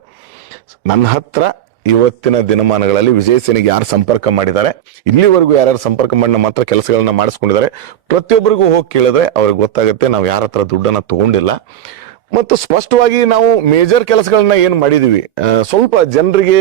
ನನ್ನ ಹತ್ರ ಇವತ್ತಿನ ದಿನಮಾನಗಳಲ್ಲಿ ವಿಜಯ ಸೇನೆಗೆ ಯಾರು ಸಂಪರ್ಕ ಮಾಡಿದ್ದಾರೆ, ಇಲ್ಲಿವರೆಗೂ ಯಾರ್ಯಾರು ಸಂಪರ್ಕ ಮಾಡಿ ನಮ್ಮ ಹತ್ರ ಕೆಲಸಗಳನ್ನ ಮಾಡಿಸ್ಕೊಂಡಿದ್ದಾರೆ, ಪ್ರತಿಯೊಬ್ಬರಿಗೂ ಹೋಗಿ ಕೇಳಿದ್ರೆ ಅವ್ರಿಗೆ ಗೊತ್ತಾಗುತ್ತೆ ನಾವು ಯಾರ ಹತ್ರ ದುಡ್ಡನ್ನ ತಗೊಂಡಿಲ್ಲ. ಮತ್ತು ಸ್ಪಷ್ಟವಾಗಿ ನಾವು ಮೇಜರ್ ಕೆಲಸಗಳನ್ನ ಏನ್ ಮಾಡಿದೀವಿ, ಸ್ವಲ್ಪ ಜನರಿಗೆ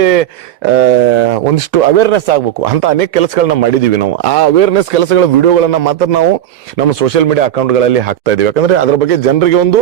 ಒಂದಿಷ್ಟು ಅವೇರ್ನೆಸ್ ಆಗ್ಬೇಕು ಅಂತ ಅನೇಕ ಕೆಲಸಗಳನ್ನ ಮಾಡಿದೀವಿ ನಾವು. ಆ ಅವೇರ್ನೆಸ್ ಕೆಲಸಗಳ ವಿಡಿಯೋಗಳನ್ನ ಮಾತ್ರ ನಾವು ನಮ್ಮ ಸೋಷಿಯಲ್ ಮೀಡಿಯಾ ಅಕೌಂಟ್ಗಳಲ್ಲಿ ಹಾಕ್ತಾ ಇದೀವಿ. ಯಾಕಂದ್ರೆ ಅದ್ರ ಬಗ್ಗೆ ಜನರಿಗೆ ಒಂದು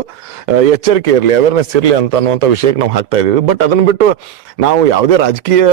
ಎಚ್ಚರಿಕೆ ಇರಲಿ, ಅವೇರ್ನೆಸ್ ಇರಲಿ ಅಂತ ಅನ್ನುವಂಥ ವಿಷಯಕ್ಕೆ ನಾವು ಹಾಕ್ತಾ ಇದೀವಿ. ಬಟ್ ಅದನ್ನ ಬಿಟ್ಟು ನಾವು ಯಾವುದೇ ರಾಜಕೀಯ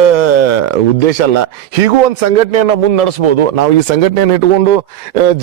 ಉದ್ದೇಶ ಅಲ್ಲ. ಹೀಗೂ ಒಂದು ಸಂಘಟನೆಯನ್ನ ಮುಂದೆ ನಡೆಸಬಹುದು. ನಾವು ಈ ಸಂಘಟನೆಯನ್ನು ಇಟ್ಕೊಂಡು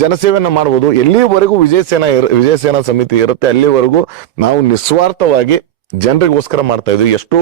ಜನಸೇವೆಯನ್ನ ಮಾಡಬಹುದು. ಎಲ್ಲಿವರೆಗೂ ವಿಜಯ ಸೇನಾ ಸಮಿತಿ ಇರುತ್ತೆ ಅಲ್ಲಿವರೆಗೂ ನಾವು ನಿಸ್ವಾರ್ಥವಾಗಿ ಜನರಿಗೋಸ್ಕರ ಮಾಡ್ತಾ ಇದ್ವಿ. ಎಷ್ಟೋ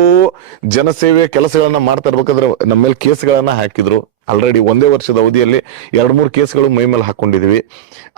ಜನಸೇವೆ ಕೆಲಸಗಳನ್ನ ಮಾಡ್ತಾ ಇರ್ಬೇಕಾದ್ರೆ ನಮ್ಮ ಮೇಲೆ ಕೇಸ್ಗಳನ್ನ ಹಾಕಿದ್ರು. ಆಲ್ರೆಡಿ ಒಂದೇ ವರ್ಷದ ಅವಧಿಯಲ್ಲಿ 2-3 ಕೇಸ್ಗಳು ಮೈ ಮೇಲೆ ಹಾಕೊಂಡಿದೀವಿ.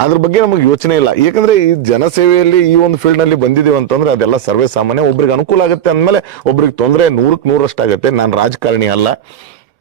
ಅದ್ರ ಬಗ್ಗೆ ನಮಗೆ ಯೋಚನೆ ಇಲ್ಲ. ಯಾಕಂದ್ರೆ ಈ ಜನಸೇವೆಯಲ್ಲಿ ಈ ಒಂದು ಫೀಲ್ಡ್ ನಲ್ಲಿ ಬಂದಿದೀವಿ ಅಂತಂದ್ರೆ ಅದೆಲ್ಲ ಸರ್ವೇ ಸಾಮಾನ್ಯ. ಒಬ್ರಿಗೆ ಅನುಕೂಲ ಆಗುತ್ತೆ ಅಂದ್ಮೇಲೆ ಒಬ್ರಿಗೆ ತೊಂದರೆ 100ಕ್ಕೆ 100ರಷ್ಟು ಆಗುತ್ತೆ. ನಾನು ರಾಜಕಾರಣಿ ಅಲ್ಲ,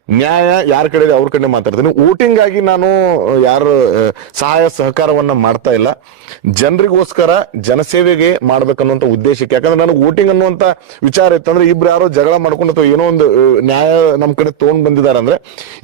ನ್ಯಾಯ ಯಾರ ಕಡೆ ಅವ್ರ ಕಡೆ ಮಾತಾಡ್ತೀನಿ. ವೋಟಿಂಗ್ ಆಗಿ ನಾನು ಯಾರು ಸಹಾಯ ಸಹಕಾರವನ್ನ ಮಾಡ್ತಾ ಇಲ್ಲ. ಜನರಿಗೋಸ್ಕರ ಜನಸೇವೆಗೆ ಮಾಡ್ಬೇಕನ್ನುವಂತ ಉದ್ದೇಶಕ್ಕೆ. ಯಾಕಂದ್ರೆ ನನಗೆ ವೋಟಿಂಗ್ ಅನ್ನುವಂತ ವಿಚಾರ ಇತ್ತಂದ್ರೆ ಇಬ್ರು ಯಾರೋ ಜಗಳ ಮಾಡ್ಕೊಂಡು ಅಥವಾ ಏನೋ ಒಂದು ನ್ಯಾಯ ನಮ್ ಕಡೆ ತಗೊಂಡ್ ಬಂದಿದ್ದಾರೆ ಅಂದ್ರೆ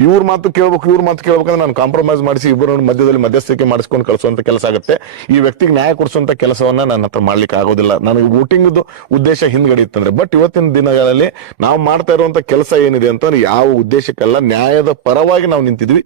ಇವ್ರ ಮಾತು ಕೇಳ್ಬೇಕಂದ್ರೆ ನಾನು ಕಾಂಪ್ರಮೈಸ್ ಮಾಡಿಸಿ ಇಬ್ಬರು ಮಧ್ಯದಲ್ಲಿ ಮಧ್ಯಸ್ಥಿಕೆ ಮಾಡಿಸ್ಕೊಂಡು ಕಳಿಸುವಂತ ಕೆಲಸ ಆಗುತ್ತೆ. ಈ ವ್ಯಕ್ತಿಗೆ ನ್ಯಾಯ ಕೊಡಿಸುವಂತ ಕೆಲಸವನ್ನ ನನ್ನ ಹತ್ರ ಮಾಡ್ಲಿಕ್ಕೆ ಆಗೋದಿಲ್ಲ. ನನಗೆ ವೋಟಿಂಗ್ ಉದ್ದೇಶ ಹಿಂದ್ಗಡೆ ಇತ್ತಂದ್ರೆ. ಬಟ್ ಇವತ್ತಿನ ದಿನಗಳಲ್ಲಿ ನಾವು ಮಾಡ್ತಾ ಇರುವಂತ ಕೆಲಸ ಏನಿದೆ ಅಂತಂದ್ರೆ ಯಾವ ಉದ್ದೇಶಕ್ಕಲ್ಲ, ನ್ಯಾಯದ ಪರವಾಗಿ ನಾವು ನಿಂತಿದ್ವಿ.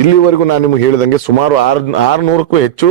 ಇಲ್ಲಿವರೆಗೂ ನಾನು ನಿಮ್ಗೆ ಹೇಳಿದಂಗೆ ಸುಮಾರು 600ಕ್ಕೂ ಹೆಚ್ಚು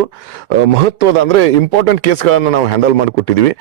ಮಹತ್ವದ ಅಂದ್ರೆ ಇಂಪಾರ್ಟೆಂಟ್ ಕೇಸ್ಗಳನ್ನ ನಾವು ಹ್ಯಾಂಡಲ್ ಮಾಡಿಕೊಟ್ಟಿದ್ವಿ.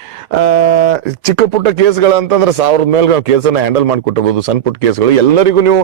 ಚಿಕ್ಕ ಪುಟ್ಟ ಕೇಸ್ಗಳಂತಂದ್ರೆ 1000 ಮೇಲೆ ನಾವು ಕೇಸನ್ನ ಹ್ಯಾಂಡಲ್ ಮಾಡಿಕೊಟ್ಟಿರ್ಬೋದು. ಸಣ್ಣ ಪುಟ್ಟ ಕೇಸ್ಗಳು ಎಲ್ಲರಿಗೂ ನೀವು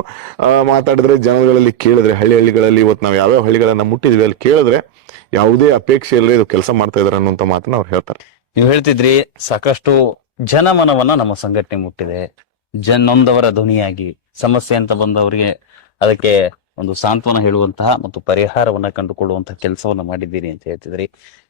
ಮಾತಾಡಿದ್ರೆ, ಜನಗಳಲ್ಲಿ ಕೇಳಿದ್ರೆ, ಹಳ್ಳಿಗಳಲ್ಲಿ ಇವತ್ತು ನಾವು ಯಾವ್ಯಾವ ಹಳ್ಳಿಗಳನ್ನ ಮುಟ್ಟಿದ್ವಿ ಅಲ್ಲಿ ಕೇಳಿದ್ರೆ ಯಾವುದೇ ಅಪೇಕ್ಷೆ ಇಲ್ಲದೆ ಇದು ಕೆಲಸ ಮಾಡ್ತಾ ಇದಾರೆ ಅನ್ನುವಂತ ಮಾತನ್ನ ಅವ್ರು ಹೇಳ್ತಾರೆ. ನೀವು ಹೇಳ್ತಿದ್ರಿ ಸಾಕಷ್ಟು ಜನಮನವನ್ನ ನಮ್ಮ ಸಂಘಟನೆ ಮುಟ್ಟಿದೆ, ನೊಂದವರ ಧ್ವನಿಯಾಗಿ ಸಮಸ್ಯೆ ಅಂತ ಬಂದವರಿಗೆ ಅದಕ್ಕೆ ಒಂದು ಸಾಂತ್ವನ ಹೇಳುವಂತಹ ಮತ್ತು ಪರಿಹಾರವನ್ನ ಕಂಡುಕೊಳ್ಳುವಂತಹ ಕೆಲಸವನ್ನ ಮಾಡಿದ್ದೀರಿ ಅಂತ ಹೇಳ್ತಿದ್ರಿ.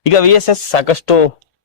ಈಗ VSS ಸಾಕಷ್ಟು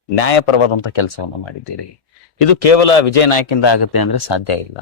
ನ್ಯಾಯಪರವಾದಂತಹ ಕೆಲಸವನ್ನ ಮಾಡಿದ್ದೀರಿ. ಇದು ಕೇವಲ ವಿಜಯ ನಾಯಕಿಂದ ಆಗುತ್ತೆ ಅಂದ್ರೆ ಸಾಧ್ಯ ಇಲ್ಲ,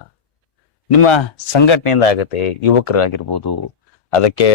ನಿಮ್ಮ ಸಂಘಟನೆಯಿಂದ ಆಗುತ್ತೆ. ಯುವಕರಾಗಿರ್ಬೋದು, ಅದಕ್ಕೆ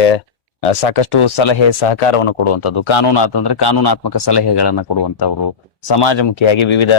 ಸಾಕಷ್ಟು ಸಲಹೆ ಸಹಕಾರವನ್ನು ಕೊಡುವಂಥದ್ದು, ಕಾನೂನು ಆತಂದ್ರೆ ಕಾನೂನಾತ್ಮಕ ಸಲಹೆಗಳನ್ನ ಕೊಡುವಂತವ್ರು, ಸಮಾಜಮುಖಿಯಾಗಿ ವಿವಿಧ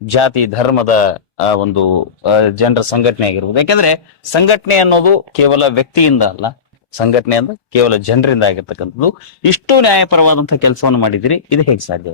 ಜಾತಿ ಧರ್ಮದ ಒಂದು ಜನರ ಸಂಘಟನೆ ಆಗಿರ್ಬೋದು. ಯಾಕೆಂದ್ರೆ ಸಂಘಟನೆ ಅನ್ನೋದು ಕೇವಲ ವ್ಯಕ್ತಿಯಿಂದ ಅಲ್ಲ, ಸಂಘಟನೆ ಅಂದ್ರೆ ಕೇವಲ ಜನರಿಂದ ಆಗಿರ್ತಕ್ಕಂಥದ್ದು. ಇಷ್ಟು ನ್ಯಾಯಪರವಾದಂತಹ ಕೆಲಸವನ್ನು ಮಾಡಿದಿರಿ, ಇದು ಹೇಗೆ ಸಾಧ್ಯ?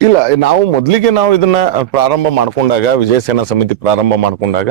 ಇಲ್ಲ, ನಾವು ಮೊದಲಿಗೆ ನಾವು ಇದನ್ನ ಪ್ರಾರಂಭ ಮಾಡ್ಕೊಂಡಾಗ, ವಿಜಯ ಸೇನಾ ಸಮಿತಿ ಪ್ರಾರಂಭ ಮಾಡ್ಕೊಂಡಾಗ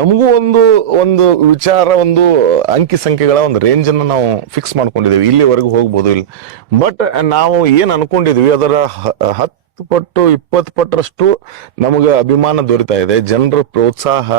ನಮಗೂ ಒಂದು ವಿಚಾರ, ಒಂದು ಅಂಕಿ ಸಂಖ್ಯೆಗಳ ಒಂದು ರೇಂಜ್ ಅನ್ನು ನಾವು ಫಿಕ್ಸ್ ಮಾಡ್ಕೊಂಡಿದ್ದೀವಿ. ಇಲ್ಲಿವರೆಗೂ ಹೋಗ್ಬೋದು ಇಲ್ಲ. ಬಟ್ ನಾವು ಏನ್ ಅನ್ಕೊಂಡಿದ್ವಿ ಅದರ 10 ಪಟ್ಟು 20 ಪಟ್ಟರಷ್ಟು ನಮಗೆ ಅಭಿಮಾನ ದೊರೀತಾ ಇದೆ, ಜನರ ಪ್ರೋತ್ಸಾಹ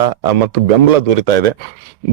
ಮತ್ತು ಬೆಂಬಲ ದೊರೀತಾ ಇದೆ.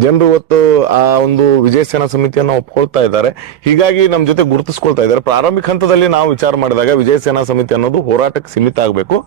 ಜನರು ಇವತ್ತು ಆ ಒಂದು ವಿಜಯ ಸೇನಾ ಸಮಿತಿಯನ್ನು ಒಪ್ಕೊಳ್ತಾ ಇದ್ದಾರೆ. ಹೀಗಾಗಿ ನಮ್ಮ ಜೊತೆ ಗುರುತಿಸ್ಕೊಳ್ತಾ ಇದ್ದಾರೆ. ಪ್ರಾರಂಭಿಕ ಹಂತದಲ್ಲಿ ನಾವು ವಿಚಾರ ಮಾಡಿದಾಗ ವಿಜಯ ಸೇನಾ ಸಮಿತಿ ಅನ್ನೋದು ಹೋರಾಟಕ್ಕೆ ಸೀಮಿತ ಆಗಬೇಕು.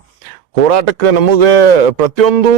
ಹೋರಾಟಕ್ಕೆ ನಮಗೆ ಪ್ರತಿಯೊಂದು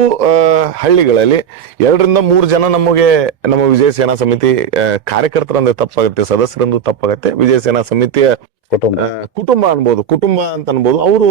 ಹಳ್ಳಿಗಳಲ್ಲಿ 2ರಿಂದ 3 ಜನ ನಮಗೆ ನಮ್ಮ ವಿಜಯ ಸೇನಾ ಸಮಿತಿ ಕಾರ್ಯಕರ್ತರಂದ್ರೆ ತಪ್ಪಾಗುತ್ತೆ, ಸದಸ್ಯರಂದು ತಪ್ಪಾಗುತ್ತೆ. ವಿಜಯ ಸೇನಾ ಸಮಿತಿಯ ಕುಟುಂಬ ಕುಟುಂಬ ಅನ್ಬೋದು, ಕುಟುಂಬ ಅಂತ ಅನ್ಬೋದು. ಅವರು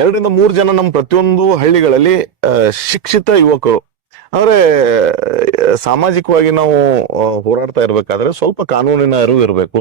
2 3 ಜನ ನಮ್ಮ ಪ್ರತಿಯೊಂದು ಹಳ್ಳಿಗಳಲ್ಲಿ ಶಿಕ್ಷಿತ ಯುವಕರು. ಅಂದ್ರೆ ಸಾಮಾಜಿಕವಾಗಿ ನಾವು ಹೋರಾಡ್ತಾ ಇರ್ಬೇಕಾದ್ರೆ ಸ್ವಲ್ಪ ಕಾನೂನಿನ ಅರಿವು ಇರಬೇಕು,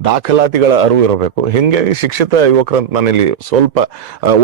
ದಾಖಲಾತಿಗಳ ಅರಿವು ಇರಬೇಕು. ಹಿಂಗಾಗಿ ಶಿಕ್ಷಿತ ಯುವಕರಂತ ನಾನಿಲ್ಲಿ ಸ್ವಲ್ಪ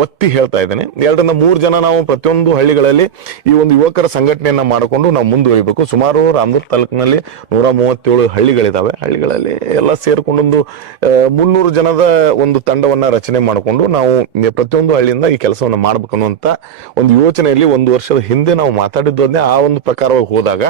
ಒತ್ತಿ ಹೇಳ್ತಾ ಇದ್ದೇನೆ. 2 3 ಜನ ನಾವು ಪ್ರತಿಯೊಂದು ಹಳ್ಳಿಗಳಲ್ಲಿ ಈ ಒಂದು ಯುವಕರ ಸಂಘಟನೆಯನ್ನ ಮಾಡಿಕೊಂಡು ನಾವು ಮುಂದುವರಿಬೇಕು. ಸುಮಾರು ರಾಮದುರ್ಗ ತಾಲೂಕಿನಲ್ಲಿ 137 ಹಳ್ಳಿಗಳಿದಾವೆ. ಹಳ್ಳಿಗಳಲ್ಲಿ ಎಲ್ಲ ಸೇರ್ಕೊಂಡೊಂದು 300 ಜನದ ಒಂದು ತಂಡವನ್ನ ರಚನೆ ಮಾಡಿಕೊಂಡು ನಾವು ಪ್ರತಿಯೊಂದು ಹಳ್ಳಿಯಿಂದ ಈ ಕೆಲಸವನ್ನ ಮಾಡ್ಬೇಕು ಅನ್ನುವಂತ ಒಂದು ಯೋಚನೆಯಲ್ಲಿ 1 ವರ್ಷದ ಹಿಂದೆ ನಾವು ಮಾತಾಡಿದ್ದೇ. ಆ ಒಂದು ಪ್ರಕಾರವಾಗಿ ಹೋದಾಗ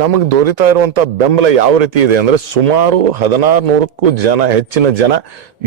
ನಮಗೆ ದೊರೀತಾ ಇರುವಂತ ಬೆಂಬಲ ಯಾವ ರೀತಿ ಇದೆ ಅಂದ್ರೆ, ಸುಮಾರು 1600ಕ್ಕೂ ಹೆಚ್ಚಿನ ಜನ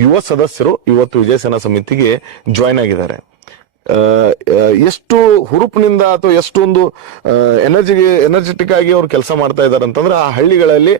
ಯುವ ಸದಸ್ಯರು ಇವತ್ತು ವಿಜಯ ಸೇನಾ ಸಮಿತಿಗೆ ಜಾಯ್ನ್ ಆಗಿದ್ದಾರೆ. ಎಷ್ಟು ಹುರುಪಿನಿಂದ ಅಥವಾ ಎಷ್ಟೊಂದು ಎನರ್ಜೆಟಿಕ್ ಆಗಿ ಅವ್ರು ಕೆಲಸ ಮಾಡ್ತಾ ಇದ್ದಾರೆ ಅಂತಂದ್ರೆ, ಆ ಹಳ್ಳಿಗಳಲ್ಲಿ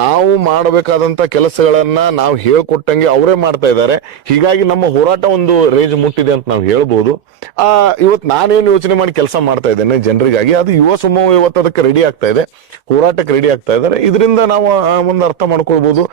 ನಾವು ಮಾಡಬೇಕಾದಂತ ಕೆಲಸಗಳನ್ನ ನಾವು ಹೇಳ್ಕೊಟ್ಟಂಗೆ ಅವರೇ ಮಾಡ್ತಾ ಇದ್ದಾರೆ. ಹೀಗಾಗಿ ನಮ್ಮ ಹೋರಾಟ ಒಂದು ರೇಂಜ್ ಮುಟ್ಟಿದೆ ಅಂತ ನಾವು ಹೇಳ್ಬೋದು. ಇವತ್ತು ನಾನೇನು ಯೋಚನೆ ಮಾಡಿ ಕೆಲಸ ಮಾಡ್ತಾ ಇದ್ದೇನೆ ಜನರಿಗಾಗಿ, ಅದು ಯುವ ಸಮೂಹ ಇವತ್ತು ಅದಕ್ಕೆ ರೆಡಿ ಆಗ್ತಾ ಇದೆ, ಹೋರಾಟಕ್ಕೆ ರೆಡಿ ಆಗ್ತಾ ಇದ್ದಾರೆ. ಇದರಿಂದ ನಾವು ಒಂದು ಅರ್ಥ ಮಾಡ್ಕೊಳ್ಬಹುದು,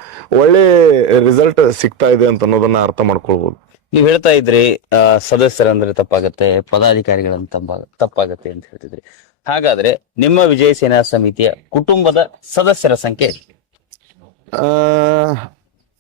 ಒಳ್ಳೆ ರಿಸಲ್ಟ್ ಸಿಗ್ತಾ ಇದೆ ಅಂತ ಅನ್ನೋದನ್ನ ಅರ್ಥ ಮಾಡ್ಕೊಳ್ಬಹುದು. ನೀವ್ ಹೇಳ್ತಾ ಇದ್ರಿ ಸದಸ್ಯರಂದ್ರೆ ತಪ್ಪಾಗತ್ತೆ, ಪದಾಧಿಕಾರಿಗಳಂತ ತಪ್ಪಾಗತ್ತೆ ಅಂತ ಹೇಳ್ತಿದ್ರಿ. ಹಾಗಾದ್ರೆ ನಿಮ್ಮ ವಿಜಯ ಸೇನಾ ಸಮಿತಿಯ ಕುಟುಂಬದ ಸದಸ್ಯರ ಸಂಖ್ಯೆ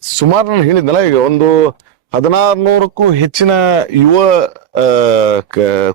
ಸುಮಾರು ನಾನು ಹೇಳಿದ್ನಲ್ಲ, ಈಗ ಒಂದು 1600ಕ್ಕೂ ಹೆಚ್ಚಿನ ಯುವ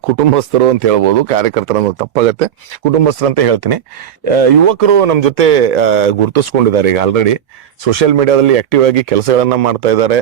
ಕುಟುಂಬಸ್ಥರು ಅಂತ ಹೇಳ್ಬೋದು. ಕಾರ್ಯಕರ್ತರು ತಪ್ಪಾಗತ್ತೆ, ಕುಟುಂಬಸ್ಥರು ಅಂತ ಹೇಳ್ತೀನಿ. ಯುವಕರು ನಮ್ಮ ಜೊತೆ ಗುರುತಿಸ್ಕೊಂಡಿದ್ದಾರೆ. ಈಗ ಆಲ್ರೆಡಿ ಸೋಷಿಯಲ್ ಮೀಡಿಯಾದಲ್ಲಿ ಆಕ್ಟಿವ್ ಆಗಿ ಕೆಲಸಗಳನ್ನ ಮಾಡ್ತಾ ಇದ್ದಾರೆ.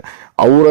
ಅವರ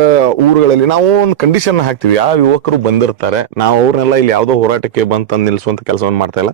ಊರುಗಳಲ್ಲಿ ನಾವು ಒಂದು ಕಂಡೀಷನ್ ಹಾಕ್ತಿವಿ, ಯಾವ ಯುವಕರು ಬಂದಿರ್ತಾರೆ ನಾವು ಅವ್ರನ್ನೆಲ್ಲ ಇಲ್ಲಿ ಯಾವ್ದೋ ಹೋರಾಟಕ್ಕೆ ಬಂತಂದು ನಿಲ್ಲಿಸುವಂತ ಕೆಲಸವನ್ನ ಮಾಡ್ತಾ ಇಲ್ಲ.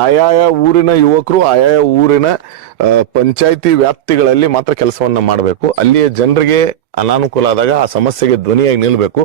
ಆಯಾಯ ಊರಿನ ಯುವಕರು ಆಯಾಯ ಊರಿನ ಪಂಚಾಯಿತಿ ವ್ಯಾಪ್ತಿಗಳಲ್ಲಿ ಮಾತ್ರ ಕೆಲಸವನ್ನ ಮಾಡಬೇಕು. ಅಲ್ಲಿಯ ಜನರಿಗೆ ಅನಾನುಕೂಲ ಆದಾಗ ಆ ಸಮಸ್ಯೆಗೆ ಧ್ವನಿಯಾಗಿ ನಿಲ್ಬೇಕು.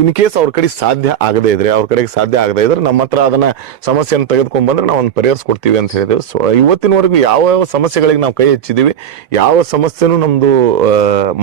ಇನ್ ಕೇಸ್ ಅವ್ರ ಕಡೆ ಸಾಧ್ಯ ಆಗದೇ ಇದ್ರೆ, ಅವ್ರ ಕಡೆಗೆ ಸಾಧ್ಯ ಆಗದೇ ಇದ್ರೆ ನಮ್ಮ ಹತ್ರ ಅದನ್ನ ಸಮಸ್ಯೆಯನ್ನು ತೆಗೆದುಕೊಂಡ್ ಬಂದ್ರೆ ನಾವು ಒಂದು ಪರಿಹರಿಸ್ಕೊಡ್ತೀವಿ ಅಂತ ಹೇಳಿದ್ವಿ. ಸೊ ಇವತ್ತಿನವರೆಗೂ ಯಾವ ಸಮಸ್ಯೆಗಳಿಗೆ ನಾವು ಕೈ ಹೆಚ್ಚಿದೀವಿ, ಯಾವ ಸಮಸ್ಯೆನೂ ನಮ್ದು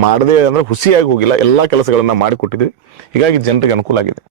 ಮಾಡದೆ ಅಂದ್ರೆ ಹುಸಿಯಾಗಿ ಹೋಗಿಲ್ಲ, ಎಲ್ಲಾ ಕೆಲಸಗಳನ್ನ ಮಾಡಿಕೊಟ್ಟಿದ್ವಿ. ಹೀಗಾಗಿ ಜನರಿಗೆ ಅನುಕೂಲ ಆಗಿದೆ.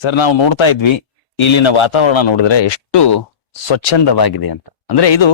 ಸರ್, ನಾವು ನೋಡ್ತಾ ಇದ್ವಿ ಇಲ್ಲಿನ ವಾತಾವರಣ ನೋಡಿದ್ರೆ ಎಷ್ಟು ಸ್ವಚ್ಛಂದವಾಗಿದೆ ಅಂತ. ಅಂದ್ರೆ ಇದು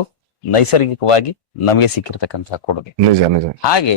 ನೈಸರ್ಗಿಕವಾಗಿ ನಮಗೆ ಸಿಕ್ಕಿರ್ತಕ್ಕಂತಹ ಕೊಡುಗೆ. ನಿಜ ನಿಜ. ಹಾಗೆ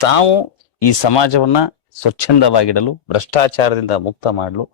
ತಾವು ಈ ಸಮಾಜವನ್ನ ಸ್ವಚ್ಛಂದವಾಗಿಡಲು, ಭ್ರಷ್ಟಾಚಾರದಿಂದ ಮುಕ್ತ ಮಾಡಲು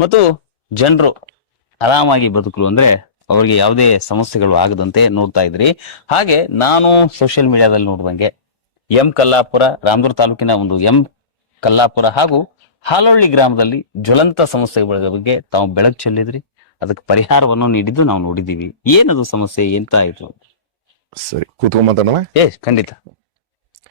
ಮತ್ತು ಜನರು ಆರಾಮಾಗಿ ಬದುಕಲು, ಅಂದ್ರೆ ಅವ್ರಿಗೆ ಯಾವುದೇ ಸಮಸ್ಯೆಗಳು ಆಗದಂತೆ ನೋಡ್ತಾ ಇದ್ರಿ. ಹಾಗೆ ನಾನು ಸೋಷಿಯಲ್ ಮೀಡಿಯಾದಲ್ಲಿ ನೋಡಿದಂಗೆ ಕಲ್ಲಾಪುರ, ರಾಮದುರ್ಗ ತಾಲೂಕಿನ ಒಂದು ಕಲ್ಲಾಪುರ ಹಾಗೂ ಹಾಲೊಳ್ಳಿ ಗ್ರಾಮದಲ್ಲಿ ಜ್ವಲಂತ ಸಮಸ್ಯೆಗಳ ಬಗ್ಗೆ ತಾವು ಬೆಳಕು ಚೆಲ್ಲಿದ್ರಿ, ಅದಕ್ಕೆ ಪರಿಹಾರವನ್ನು ನೀಡಿದ್ದು ನಾವು ನೋಡಿದೀವಿ. ಏನದು ಸಮಸ್ಯೆ, ಎಂತ ಆಯ್ತು? ಸರಿ, ಕೂತ್ಕೊಂಡ್ ಮಾತಾಡೋಣ. ಖಂಡಿತ.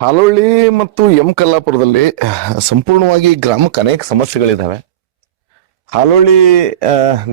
ಹಾಲೊಳ್ಳಿ ಮತ್ತು ಕಲ್ಲಾಪುರದಲ್ಲಿ ಸಂಪೂರ್ಣವಾಗಿ ಗ್ರಾಮಕ್ಕೆ ಅನೇಕ ಸಮಸ್ಯೆಗಳಿದಾವೆ. ಹಾಲೊಳ್ಳಿ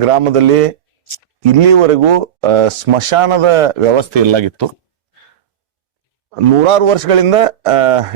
ಗ್ರಾಮದಲ್ಲಿ ಇಲ್ಲಿವರೆಗೂ ಸ್ಮಶಾನದ ವ್ಯವಸ್ಥೆ ಇಲ್ಲಾಗಿತ್ತು. 100 ವರ್ಷಗಳಿಂದ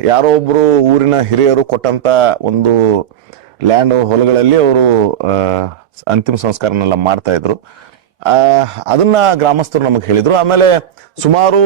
ಯಾರೋ ಒಬ್ರು ಊರಿನ ಹಿರಿಯರು ಕೊಟ್ಟಂತ ಒಂದು ಲ್ಯಾಂಡ್ ಹೊಲಗಳಲ್ಲಿ ಅವರು ಅಂತಿಮ ಸಂಸ್ಕಾರನೆಲ್ಲ ಮಾಡ್ತಾ ಇದ್ರು. ಅದನ್ನ ಗ್ರಾಮಸ್ಥರು ನಮಗೆ ಹೇಳಿದ್ರು. ಆಮೇಲೆ ಸುಮಾರು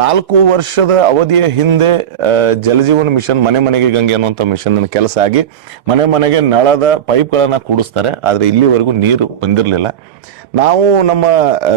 4 ವರ್ಷದ ಅವಧಿಯ ಹಿಂದೆ ಜಲಜೀವನ ಮಿಷನ್ ಮನೆ ಮನೆಗೆ ಗಂಗೆ ಅನ್ನುವಂತ ಮಿಷನ್ ಕೆಲಸ ಆಗಿ ಮನೆ ಮನೆಗೆ ನಳದ ಪೈಪ್ಗಳನ್ನ ಕೂಡಿಸ್ತಾರೆ. ಆದ್ರೆ ಇಲ್ಲಿವರೆಗೂ ನೀರು ಬಂದಿರಲಿಲ್ಲ. ನಾವು ನಮ್ಮ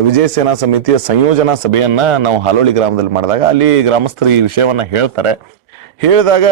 ವಿಜಯ ಸೇನಾ ಸಮಿತಿಯ ಸಂಯೋಜನಾ ಸಭೆಯನ್ನ ನಾವು ಹಾಲೊಳ್ಳಿ ಗ್ರಾಮದಲ್ಲಿ ಮಾಡಿದಾಗ ಅಲ್ಲಿ ಗ್ರಾಮಸ್ಥರು ಈ ವಿಷಯವನ್ನ ಹೇಳ್ತಾರೆ. ಹೇಳಿದಾಗ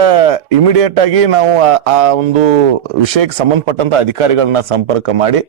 ಇಮಿಡಿಯೇಟ್ ಆಗಿ ನಾವು ಆ ಒಂದು ವಿಷಯಕ್ಕೆ ಸಂಬಂಧಪಟ್ಟಂತ ಅಧಿಕಾರಿಗಳನ್ನ ಸಂಪರ್ಕ ಮಾಡಿ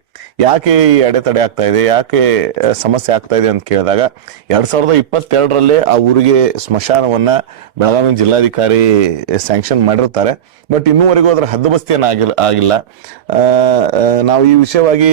ಯಾಕೆ ಈ ಅಡೆತಡೆ ಆಗ್ತಾ ಇದೆ, ಯಾಕೆ ಸಮಸ್ಯೆ ಆಗ್ತಾ ಇದೆ ಅಂತ ಕೇಳಿದಾಗ 2022ರಲ್ಲಿ ಆ ಊರಿಗೆ ಸ್ಮಶಾನವನ್ನ ಬೆಳಗಾವಿ ಜಿಲ್ಲಾಧಿಕಾರಿ ಸ್ಯಾಂಕ್ಷನ್ ಮಾಡಿರ್ತಾರೆ. ಬಟ್ ಇನ್ನೂವರೆಗೂ ಅದರ ಹದ್ದುಬಸ್ತಿಯನ್ನ ಆಗಿಲ್ಲ. ನಾವು ಈ ವಿಷಯವಾಗಿ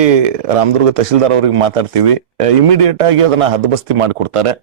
ರಾಮದುರ್ಗ ತಹಶೀಲ್ದಾರ್ ಅವ್ರಿಗೆ ಮಾತಾಡ್ತೀವಿ. ಇಮಿಡಿಯೇಟ್ ಆಗಿ ಅದನ್ನ ಹದ್ದುಬಸ್ತಿ ಮಾಡಿಕೊಡ್ತಾರೆ.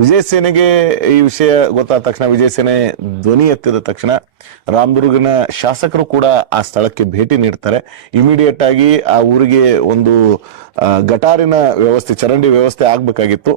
ವಿಜಯ ಸೇನೆಗೆ ಈ ವಿಷಯ ಗೊತ್ತಾದ ತಕ್ಷಣ, ವಿಜಯ ಸೇನೆ ಧ್ವನಿ ಎತ್ತಿದ ತಕ್ಷಣ ರಾಮದುರ್ಗನ ಶಾಸಕರು ಕೂಡ ಆ ಸ್ಥಳಕ್ಕೆ ಭೇಟಿ ನೀಡ್ತಾರೆ. ಇಮಿಡಿಯೇಟ್ ಆಗಿ ಆ ಊರಿಗೆ ಒಂದು ಗಟಾರಿನ ವ್ಯವಸ್ಥೆ, ಚರಂಡಿ ವ್ಯವಸ್ಥೆ ಆಗ್ಬೇಕಾಗಿತ್ತು.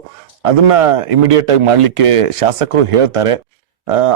ಅದನ್ನ ಇಮಿಡಿಯೇಟ್ ಆಗಿ ಮಾಡ್ಲಿಕ್ಕೆ ಶಾಸಕರು ಹೇಳ್ತಾರೆ.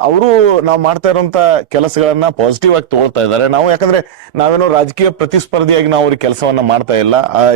ಅವರು ನಾವು ಮಾಡ್ತಾ ಇರುವಂತ ಕೆಲಸಗಳನ್ನ ಪಾಸಿಟಿವ್ ಆಗಿ ತಗೊಳ್ತಾ ಇದ್ದಾರೆ. ನಾವು ಯಾಕಂದ್ರೆ ನಾವೇನೋ ರಾಜಕೀಯ ಪ್ರತಿಸ್ಪರ್ಧಿಯಾಗಿ ನಾವು ಅವ್ರಿಗೆ ಕೆಲಸವನ್ನ ಮಾಡ್ತಾ ಇಲ್ಲ,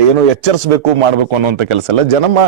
ಏನೋ ಎಚ್ಚರಿಸಬೇಕು ಮಾಡ್ಬೇಕು ಅನ್ನುವಂತ ಕೆಲಸ ಇಲ್ಲ.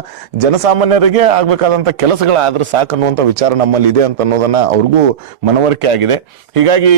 ಜನಸಾಮಾನ್ಯರಿಗೆ ಆಗ್ಬೇಕಾದಂತ ಕೆಲಸಗಳಾದ್ರೆ ಸಾಕು ಅನ್ನುವಂತ ವಿಚಾರ ನಮ್ಮಲ್ಲಿ ಇದೆ ಅಂತ ಅನ್ನೋದನ್ನ ಅವ್ರಿಗೂ ಮನವರಿಕೆ ಆಗಿದೆ. ಹೀಗಾಗಿ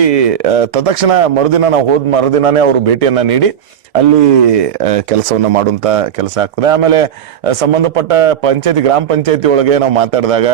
ತತ್ಕ್ಷಣ ಮರುದಿನ ನಾವು ಹೋದ್ ಮರುದಿನಾನೇ ಅವರು ಭೇಟಿಯನ್ನ ನೀಡಿ ಅಲ್ಲಿ ಕೆಲಸವನ್ನ ಮಾಡುವಂತ ಕೆಲಸ ಆಗ್ತದೆ. ಆಮೇಲೆ ಸಂಬಂಧಪಟ್ಟ ಗ್ರಾಮ ಪಂಚಾಯತಿ ಒಳಗೆ ನಾವು ಮಾತಾಡಿದಾಗ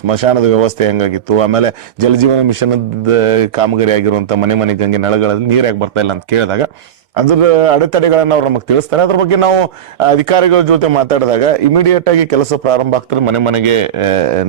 ಸ್ಮಶಾನದ ವ್ಯವಸ್ಥೆ ಹೆಂಗಾಗಿತ್ತು, ಆಮೇಲೆ ಜಲಜೀವನ ಮಿಷನ್ ಕಾಮಗಾರಿ ಆಗಿರುವಂತ ಮನೆ ಮನೆಗೆ ನಳಗಳಲ್ಲಿ ನೀರ್ ಯಾಕೆ ಬರ್ತಾ ಇಲ್ಲ ಅಂತ ಕೇಳಿದಾಗ ಅದ್ರ ಅಡೆತಡೆಗಳನ್ನ ಅವ್ರು ನಮಗೆ ತಿಳಿಸ್ತಾರೆ. ಅದ್ರ ಬಗ್ಗೆ ನಾವು ಅಧಿಕಾರಿಗಳ ಜೊತೆ ಮಾತಾಡಿದಾಗ ಇಮಿಡಿಯೇಟ್ ಆಗಿ ಕೆಲಸ ಪ್ರಾರಂಭ ಆಗ್ತದೆ, ಮನೆ ಮನೆಗೆ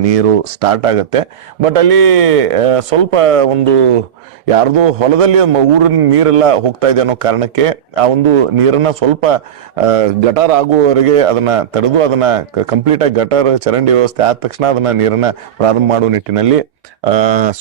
ನೀರು ಸ್ಟಾರ್ಟ್ ಆಗುತ್ತೆ. ಬಟ್ ಅಲ್ಲಿ ಸ್ವಲ್ಪ ಒಂದು ಯಾರ್ದು ಹೊಲದಲ್ಲಿ ಊರಿನ ನೀರೆಲ್ಲ ಹೋಗ್ತಾ ಇದೆ ಅನ್ನೋ ಕಾರಣಕ್ಕೆ ಆ ಒಂದು ನೀರನ್ನ ಸ್ವಲ್ಪ ಗಟಾರ್ ಆಗುವವರೆಗೆ ಅದನ್ನ ತಡೆದು ಅದನ್ನ ಕಂಪ್ಲೀಟ್ ಆಗಿ ಗಟಾರ್ ಚರಂಡಿ ವ್ಯವಸ್ಥೆ ಆದ ತಕ್ಷಣ ಅದನ್ನ ನೀರನ್ನ ಪ್ರಾರಂಭ ಮಾಡುವ ನಿಟ್ಟಿನಲ್ಲಿ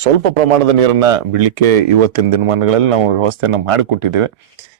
ಸ್ವಲ್ಪ ಪ್ರಮಾಣದ ನೀರನ್ನ ಬಿಡ್ಲಿಕ್ಕೆ ಇವತ್ತಿನ ದಿನಮಾನಗಳಲ್ಲಿ ನಾವು ವ್ಯವಸ್ಥೆಯನ್ನ ಮಾಡಿಕೊಟ್ಟಿದ್ದೇವೆ.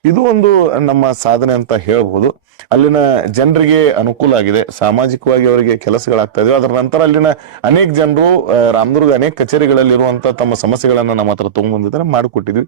ಇದು ಒಂದು ನಮ್ಮ ಸಾಧನೆ ಅಂತ ಹೇಳ್ಬೋದು. ಅಲ್ಲಿನ ಜನರಿಗೆ ಅನುಕೂಲ ಆಗಿದೆ, ಸಾಮಾಜಿಕವಾಗಿ ಅವರಿಗೆ ಕೆಲಸಗಳಾಗ್ತಾ ಇದಾವೆ. ಅದರ ನಂತರ ಅಲ್ಲಿನ ಅನೇಕ ಜನರು ರಾಮದುರ್ಗ ಅನೇಕ ಕಚೇರಿಗಳಲ್ಲಿ ಇರುವಂತ ತಮ್ಮ ಸಮಸ್ಯೆಗಳನ್ನ ನಮ್ಮ ಹತ್ರ ತಗೊಂಡ್ಬಂದಿದ್ದಾರೆ, ಮಾಡಿಕೊಟ್ಟಿದ್ವಿ.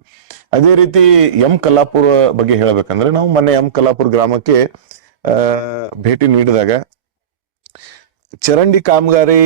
ಅದೇ ರೀತಿ ಕಲ್ಲಾಪುರ ಬಗ್ಗೆ ಹೇಳ್ಬೇಕಂದ್ರೆ ನಾವು ಮೊನ್ನೆ ಕಲ್ಲಾಪುರ ಗ್ರಾಮಕ್ಕೆ ಭೇಟಿ ನೀಡಿದಾಗ ಚರಂಡಿ ಕಾಮಗಾರಿ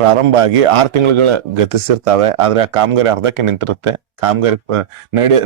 ಪ್ರಾರಂಭ ಆಗಿ 6 ತಿಂಗಳುಗಳ ಗತಿಸಿರ್ತಾವೆ. ಆದ್ರೆ ಆ ಕಾಮಗಾರಿ ಅರ್ಧಕ್ಕೆ ನಿಂತಿರುತ್ತೆ, ಕಾಮಗಾರಿ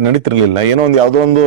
ನಡೀತಿರ್ಲಿಲ್ಲ. ಏನೋ ಒಂದು ಯಾವುದೋ ಒಂದು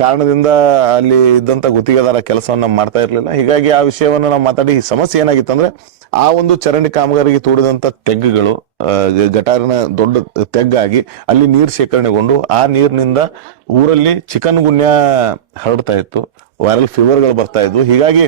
ಕಾರಣದಿಂದ ಅಲ್ಲಿ ಇದ್ದಂತ ಗುತ್ತಿಗೆದಾರ ಕೆಲಸವನ್ನ ಮಾಡ್ತಾ ಇರ್ಲಿಲ್ಲ. ಹೀಗಾಗಿ ಆ ವಿಷಯವನ್ನ ನಾವು ಮಾತಾಡಿ ಸಮಸ್ಯೆ ಏನಾಗಿತ್ತು ಅಂದ್ರೆ ಆ ಒಂದು ಚರಂಡಿ ಕಾಮಗಾರಿಗೆ ತೋಡಿದಂತ ತೆಗ್ಗುಗಳು ಗಟಾರಿನ ದೊಡ್ಡ ತೆಗ್ಗಾಗಿ ಅಲ್ಲಿ ನೀರು ಶೇಖರಣೆಗೊಂಡು ಆ ನೀರಿನಿಂದ ಊರಲ್ಲಿ ಚಿಕನ್ ಗುನ್ಯಾ ಹರಡ್ತಾ ಇತ್ತು, ವೈರಲ್ ಫೀವರ್ಗಳು ಬರ್ತಾ ಇದ್ವು. ಹೀಗಾಗಿ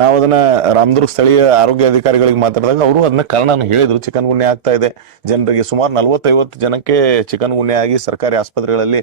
ನಾವು ಅದನ್ನ ರಾಮದುರ್ಗ ಸ್ಥಳೀಯ ಆರೋಗ್ಯ ಅಧಿಕಾರಿಗಳಿಗೆ ಮಾತಾಡಿದಾಗ ಅವರು ಅದನ್ನ ಕಾರಣ ಹೇಳಿದ್ರು. ಚಿಕನ್ ಗುನ್ಯಾ ಆಗ್ತಾ ಇದೆ ಜನರಿಗೆ, ಸುಮಾರು 40-50 ಜನಕ್ಕೆ ಚಿಕನ್ ಗುನ್ಯಾ ಆಗಿ ಸರ್ಕಾರಿ ಆಸ್ಪತ್ರೆಗಳಲ್ಲಿ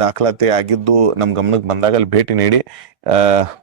ದಾಖಲಾತಿ ಆಗಿದ್ದು ನಮ್ ಗಮನಕ್ಕೆ ಬಂದಾಗ ಅಲ್ಲಿ ಭೇಟಿ ನೀಡಿ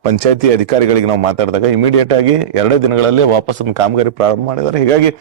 ಪಂಚಾಯತಿ ಅಧಿಕಾರಿಗಳಿಗೆ ನಾವು ಮಾತಾಡಿದಾಗ ಇಮಿಡಿಯೇಟ್ ಆಗಿ 2 ದಿನಗಳಲ್ಲಿ ವಾಪಸ್ ಅದನ್ನ ಕಾಮಗಾರಿ ಪ್ರಾರಂಭ ಮಾಡಿದ್ದಾರೆ. ಹೀಗಾಗಿ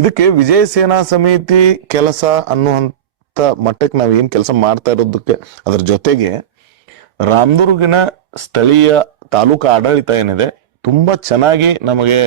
ಇದಕ್ಕೆ ವಿಜಯ ಸೇನಾ ಸಮಿತಿ ಕೆಲಸ ಅನ್ನುವಂತ ಮಟ್ಟಕ್ಕೆ ನಾವ್ ಏನ್ ಕೆಲಸ ಮಾಡ್ತಾ ಇರೋದಕ್ಕೆ ಅದ್ರ ಜೊತೆಗೆ ರಾಮದುರ್ಗಿನ ಸ್ಥಳೀಯ ತಾಲೂಕು ಆಡಳಿತ ಏನಿದೆ ತುಂಬಾ ಚೆನ್ನಾಗಿ ನಮಗೆ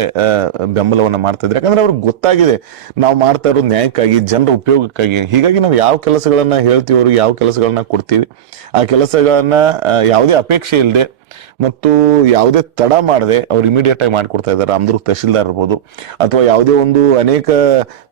ಬೆಂಬಲವನ್ನ ಮಾಡ್ತಾ ಇದ್ರೆ. ಯಾಕಂದ್ರೆ ಅವ್ರಿಗೆ ಗೊತ್ತಾಗಿದೆ ನಾವು ಮಾಡ್ತಾ ಇರೋದು ನ್ಯಾಯಕ್ಕಾಗಿ, ಜನರ ಉಪಯೋಗಕ್ಕಾಗಿ. ಹೀಗಾಗಿ ನಾವು ಯಾವ ಕೆಲಸಗಳನ್ನ ಹೇಳ್ತೀವಿ, ಅವ್ರಿಗೆ ಯಾವ ಕೆಲಸಗಳನ್ನ ಕೊಡ್ತೀವಿ, ಆ ಕೆಲಸಗಳನ್ನ ಯಾವುದೇ ಅಪೇಕ್ಷೆ ಇಲ್ಲದೆ ಮತ್ತು ಯಾವುದೇ ತಡ ಮಾಡದೆ ಅವ್ರು ಇಮಿಡಿಯೇಟ್ ಆಗಿ ಮಾಡಿಕೊಡ್ತಾ ಇದ್ದಾರೆ. ರಾಮದುರ್ಗ ತಹಶೀಲ್ದಾರ್ ಇರ್ಬೋದು ಅಥವಾ ಯಾವುದೇ ಒಂದು ಅನೇಕ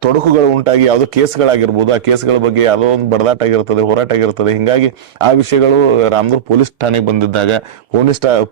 ತೊಡಕುಗಳು ಉಂಟಾಗಿ ಯಾವುದೋ ಕೇಸ್ಗಳಾಗಿರ್ಬೋದು, ಆ ಕೇಸ್ಗಳ ಬಗ್ಗೆ ಯಾವುದೋ ಒಂದು ಬಡದಾಟ ಆಗಿರ್ತದೆ, ಹೋರಾಟ ಆಗಿರ್ತದೆ. ಹಿಂಗಾಗಿ ಆ ವಿಷಯಗಳು ರಾಮದುರ್ಗ ಪೊಲೀಸ್ ಠಾಣೆಗೆ ಬಂದಿದ್ದಾಗ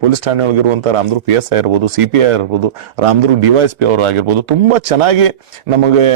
ಪೊಲೀಸ್ ಠಾಣೆ ಒಳಗಿರುವಂತ ರಾಮದುರ್ಗ PSI ಇರ್ಬೋದು, CPI ಇರ್ಬೋದು, ರಾಮದುರ್ಗ DYSP ಅವರು ಆಗಿರ್ಬೋದು ತುಂಬಾ ಚೆನ್ನಾಗಿ ನಮಗೆ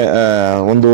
ಒಂದು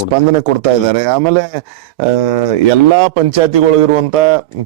ಸ್ಪಂದನೆ ಕೊಡ್ತಾ ಇದ್ದಾರೆ. ಆಮೇಲೆ ಎಲ್ಲಾ ಪಂಚಾಯತಿಗಳಿರುವಂತ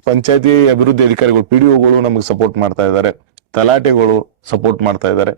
ಪಂಚಾಯತಿ ಅಭಿವೃದ್ಧಿ ಅಧಿಕಾರಿಗಳು PDOಗಳು ನಮಗೆ ಸಪೋರ್ಟ್ ಮಾಡ್ತಾ ಇದ್ದಾರೆ, ತಲಾಟೆಗಳು ಸಪೋರ್ಟ್ ಮಾಡ್ತಾ ಇದ್ದಾರೆ.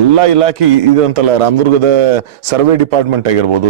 ಎಲ್ಲಾ ಇಲಾಖೆ ಇದಂತಲ್ಲ, ರಾಮದುರ್ಗದ ಸರ್ವೆ ಡಿಪಾರ್ಟ್ಮೆಂಟ್ ಆಗಿರ್ಬೋದು,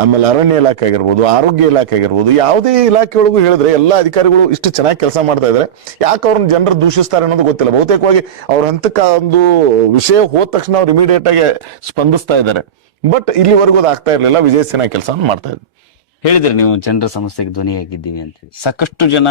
ಆಮೇಲೆ ಅರಣ್ಯ ಇಲಾಖೆ ಆಗಿರ್ಬೋದು, ಆರೋಗ್ಯ ಇಲಾಖೆ ಆಗಿರ್ಬೋದು, ಯಾವುದೇ ಇಲಾಖೆ ಒಳಗೂ ಹೇಳಿದ್ರೆ ಎಲ್ಲಾ ಅಧಿಕಾರಿಗಳು ಇಷ್ಟು ಚೆನ್ನಾಗಿ ಕೆಲಸ ಮಾಡ್ತಾ ಇದ್ದಾರೆ. ಯಾಕೆ ಅವ್ರನ್ನ ಜನರು ದೂಷಿಸ್ತಾರೆ ಅನ್ನೋದು ಗೊತ್ತಿಲ್ಲ. ಬಹುತೇಕವಾಗಿ ಅವ್ರ ಹಂತಕ್ಕೆ ಒಂದು ವಿಷಯ ಹೋದ ತಕ್ಷಣ ಅವ್ರು ಇಮಿಡಿಯೇಟ್ ಆಗಿ ಸ್ಪಂದಿಸ್ತಾ ಇದ್ದಾರೆ. ಬಟ್ ಇಲ್ಲಿವರೆಗೂ ಅದು ಆಗ್ತಾ ಇರ್ಲಿಲ್ಲ. ವಿಜಯ ಸೇನಾ ಕೆಲಸವನ್ನು ಮಾಡ್ತಾ ಇದ್ರು. ಹೇಳಿದ್ರಿ ನೀವು ಜನರ ಸಮಸ್ಯೆಗೆ ಧ್ವನಿಯಾಗಿದ್ದೀವಿ ಅಂತ. ಸಾಕಷ್ಟು ಜನ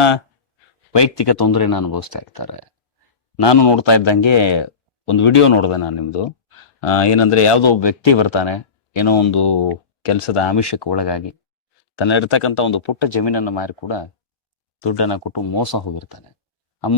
ವೈಯಕ್ತಿಕ ತೊಂದರೆನ ಅನುಭವಿಸ್ತಾ ಇರ್ತಾರೆ. ನಾನು ನೋಡ್ತಾ ಇದ್ದಂಗೆ ಒಂದು ವಿಡಿಯೋ ನೋಡಿದೆ ನಾನು ನಿಮ್ದು. ಏನಂದ್ರೆ ಯಾವುದೋ ಒಬ್ಬ ವ್ಯಕ್ತಿ ಬರ್ತಾನೆ, ಏನೋ ಒಂದು ಕೆಲಸದ ಆಮಿಷಕ್ಕೆ ಒಳಗಾಗಿ ತನ್ನ ಇರ್ತಕ್ಕಂಥ ಒಂದು ಪುಟ್ಟ ಜಮೀನನ್ನು ಮಾರಿ ಕೂಡ ದುಡ್ಡನ್ನ ಕೊಟ್ಟು ಮೋಸ ಹೋಗಿರ್ತಾನೆ. ಆ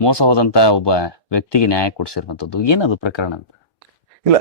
ಮೋಸ ಹೋದಂತ ಒಬ್ಬ ವ್ಯಕ್ತಿಗೆ ನ್ಯಾಯ ಕೊಡಿಸಿರುವಂತದ್ದು ಏನದು ಪ್ರಕರಣ ಅಂತ? ಇಲ್ಲ,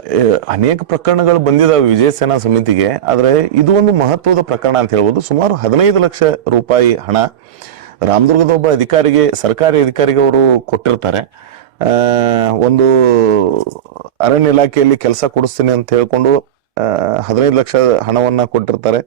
ಅನೇಕ ಪ್ರಕರಣಗಳು ಬಂದಿದಾವೆ ವಿಜಯ ಸೇನಾ ಸಮಿತಿಗೆ. ಆದ್ರೆ ಇದು ಒಂದು ಮಹತ್ವದ ಪ್ರಕರಣ ಅಂತ ಹೇಳ್ಬೋದು. ಸುಮಾರು 15 ಲಕ್ಷ ರೂಪಾಯಿ ಹಣ ರಾಮದುರ್ಗದ ಒಬ್ಬ ಅಧಿಕಾರಿಗೆ, ಸರ್ಕಾರಿ ಅಧಿಕಾರಿಗೆ ಅವರು ಕೊಟ್ಟಿರ್ತಾರೆ. ಒಂದು ಅರಣ್ಯ ಇಲಾಖೆಯಲ್ಲಿ ಕೆಲಸ ಕೊಡಿಸ್ತೀನಿ ಅಂತ ಹೇಳ್ಕೊಂಡು 15 ಲಕ್ಷ ಹಣವನ್ನ ಕೊಟ್ಟಿರ್ತಾರೆ.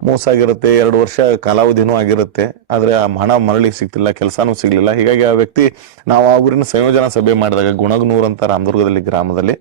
ಮೋಸ ಆಗಿರುತ್ತೆ, 2 ವರ್ಷ ಕಾಲಾವಧಿನೂ ಆಗಿರುತ್ತೆ. ಆದ್ರೆ ಆ ಹಣ ಮರಳಿ ಸಿಗ್ತಿಲ್ಲ, ಕೆಲಸನೂ ಸಿಗ್ಲಿಲ್ಲ. ಹೀಗಾಗಿ ಆ ವ್ಯಕ್ತಿ, ನಾವು ಆ ಊರಿನ ಸಂಯೋಜನಾ ಸಭೆ ಮಾಡಿದಾಗ ಗುಣಗನೂರ್ ಅಂತ ರಾಮದುರ್ಗದಲ್ಲಿ ಗ್ರಾಮದಲ್ಲಿ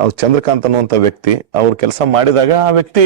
ಅವ್ರು ಚಂದ್ರಕಾಂತ್ ಅನ್ನುವಂತ ವ್ಯಕ್ತಿ ಅವ್ರು ಕೆಲಸ ಮಾಡಿದಾಗ ಆ ವ್ಯಕ್ತಿ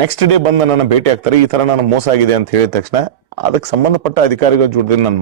ನೆಕ್ಸ್ಟ್ ಡೇ ಬಂದು ನನ್ನ ಭೇಟಿ ಆಗ್ತಾರೆ. ಈ ತರ ನಾನು ಮೋಸ ಆಗಿದೆ ಅಂತ ಹೇಳಿದ ತಕ್ಷಣ ಅದಕ್ಕೆ ಸಂಬಂಧಪಟ್ಟ ಅಧಿಕಾರಿಗಳ ಜೊತೆ ನಾನು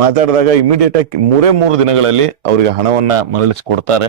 ಮಾತಾಡಿದಾಗ ಇಮಿಡಿಯೇಟ್ ಆಗಿ 3 ದಿನಗಳಲ್ಲಿ ಅವರಿಗೆ ಹಣವನ್ನ ಮರಳಿಸಿಕೊಡ್ತಾರೆ.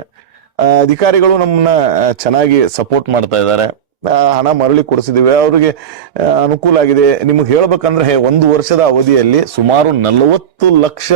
ಅಧಿಕಾರಿಗಳು ನಮ್ಮನ್ನ ಚೆನ್ನಾಗಿ ಸಪೋರ್ಟ್ ಮಾಡ್ತಾ ಇದ್ದಾರೆ. ಹಣ ಮರಳಿ ಕೊಡಿಸಿದಿವೆ, ಅವ್ರಿಗೆ ಅನುಕೂಲ ಆಗಿದೆ. ನಿಮ್ಗೆ ಹೇಳ್ಬೇಕಂದ್ರೆ 1 ವರ್ಷದ ಅವಧಿಯಲ್ಲಿ ಸುಮಾರು 40 ಲಕ್ಷ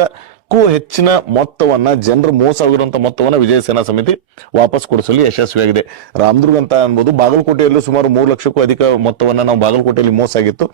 ಹೆಚ್ಚಿನ ಮೊತ್ತವನ್ನ, ಜನರು ಮೋಸ ಆಗಿರುವಂತ ಮೊತ್ತವನ್ನ ವಿಜಯ ಸೇನಾ ಸಮಿತಿ ವಾಪಸ್ ಕೊಡಿಸಲು ಯಶಸ್ವಿಯಾಗಿದೆ. ರಾಮದುರ್ಗ ಅಂತ ಅನ್ಬೋದು, ಬಾಗಲಕೋಟೆಯಲ್ಲೂ ಸುಮಾರು 3 ಲಕ್ಷಕ್ಕೂ ಅಧಿಕ ಮೊತ್ತವನ್ನ ನಾವು ಬಾಗಲಕೋಟೆಯಲ್ಲಿ ಮೋಸ ಆಗಿತ್ತು,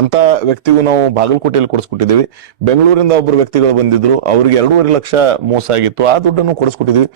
ಅಂತ ವ್ಯಕ್ತಿಗೂ ನಾವು ಬಾಗಲಕೋಟೆಯಲ್ಲಿ ಕೊಡಿಸ್ಕೊಟ್ಟಿದ್ದೀವಿ. ಬೆಂಗಳೂರಿಂದ ಒಬ್ಬರು ವ್ಯಕ್ತಿಗಳು ಬಂದಿದ್ರು, ಅವ್ರಿಗೆ 2.5 ಲಕ್ಷ ಮೋಸ ಆಗಿತ್ತು, ಆ ದುಡ್ಡನ್ನು ಕೊಡಿಸ್ಕೊಟ್ಟಿದ್ವಿ.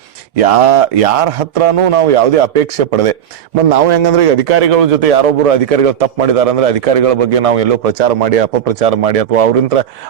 ಯಾರ ಹತ್ರನೂ ನಾವು ಯಾವುದೇ ಅಪೇಕ್ಷೆ ಪಡದೆ. ಮತ್ ನಾವು ಹೆಂಗಂದ್ರೆ ಈಗ ಅಧಿಕಾರಿಗಳ ಜೊತೆ ಯಾರೊಬ್ಬರು ಅಧಿಕಾರಿಗಳು ತಪ್ಪು ಮಾಡಿದಾರೆ ಅಂದ್ರೆ ಅಧಿಕಾರಿಗಳ ಬಗ್ಗೆ ನಾವು ಎಲ್ಲೋ ಪ್ರಚಾರ ಮಾಡಿ ಅಪಪ್ರಚಾರ ಮಾಡಿ ಅಥವಾ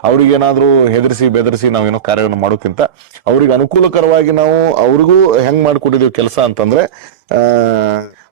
ಅವ್ರಿಗೇನಾದ್ರೂ ಹೆದರಿಸಿ ಬೆದರಿಸಿ ನಾವೇನೋ ಕಾರ್ಯವನ್ನು ಮಾಡೋಕ್ಕಿಂತ ಅವ್ರಿಗೆ ಅನುಕೂಲಕರವಾಗಿ ನಾವು ಅವ್ರಿಗೂ ಹೆಂಗ್ ಮಾಡ್ಕೊಟ್ಟಿದೀವಿ ಕೆಲಸ ಅಂತಂದ್ರೆ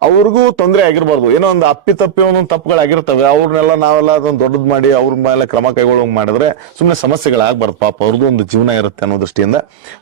ಅವ್ರಿಗೂ ತೊಂದರೆ ಆಗಿರ್ಬಾರ್ದು. ಏನೋ ಒಂದು ಅಪ್ಪಿತಪ್ಪಿ ಒಂದೊಂದು ತಪ್ಪುಗಳಾಗಿರ್ತವೆ, ಅವ್ರನ್ನೆಲ್ಲ ನಾವೆಲ್ಲ ಅದನ್ನ ದೊಡ್ಡದ್ ಮಾಡಿ ಅವ್ರ ಮೇಲೆ ಕ್ರಮ ಕೈಗೊಳ್ಳೋಂಗ್ ಮಾಡಿದ್ರೆ ಸುಮ್ಮನೆ ಸಮಸ್ಯೆಗಳಾಗ್ಬಾರ್ದು. ಪಾಪ ಅವ್ರದ್ದು ಒಂದು ಜೀವನ ಇರುತ್ತೆ ಅನ್ನೋ ದೃಷ್ಟಿಯಿಂದ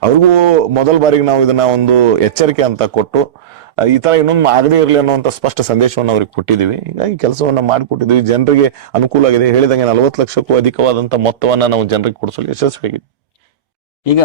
ಅವ್ರಿಗೂ ಮೊದಲ ಬಾರಿಗೆ ನಾವು ಇದನ್ನ ಒಂದು ಎಚ್ಚರಿಕೆ ಅಂತ ಕೊಟ್ಟು ಈ ತರ ಇನ್ನೊಂದು ಆಗದೇ ಇರಲಿ ಅನ್ನುವಂತ ಸ್ಪಷ್ಟ ಸಂದೇಶವನ್ನು ಅವ್ರಿಗೆ ಕೊಟ್ಟಿದ್ದೀವಿ. ಹೀಗಾಗಿ ಕೆಲಸವನ್ನ ಮಾಡಿಕೊಟ್ಟಿದ್ವಿ, ಜನರಿಗೆ ಅನುಕೂಲ ಆಗಿದೆ. ಹೇಳಿದಂಗೆ 40 ಲಕ್ಷಕ್ಕೂ ಅಧಿಕವಾದಂತ ಮೊತ್ತವನ್ನ ನಾವು ಜನರಿಗೆ ಕೊಡಿಸಲು ಯಶಸ್ವಿಯಾಗಿದೆ. ಈಗ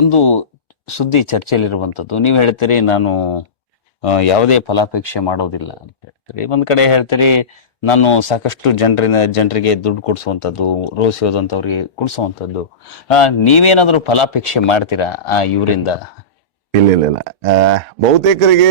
ಒಂದು ಸುದ್ದಿ ಚರ್ಚೆಯಲ್ಲಿರುವಂತದ್ದು, ನೀವು ಹೇಳ್ತೀರಿ ನಾನು ಯಾವುದೇ ಫಲಾಪೇಕ್ಷೆ ಮಾಡೋದಿಲ್ಲ ಅಂತ ಹೇಳ್ತೀರಿ. ಒಂದ್ ಕಡೆ ಹೇಳ್ತೀರಿ ನಾನು ಸಾಕಷ್ಟು ಜನರಿಗೆ ದುಡ್ಡು ಕೊಡಿಸುವಂತದ್ದು, ರೋಸಿ ಹೋದಂತವ್ರಿಗೆ ಕೊಡಿಸುವಂತದ್ದು. ನೀವೇನಾದ್ರೂ ಫಲಾಪೇಕ್ಷೆ ಮಾಡ್ತೀರಾ ಇವರಿಂದ? ಇಲ್ಲ. ಬಹುತೇಕರಿಗೆ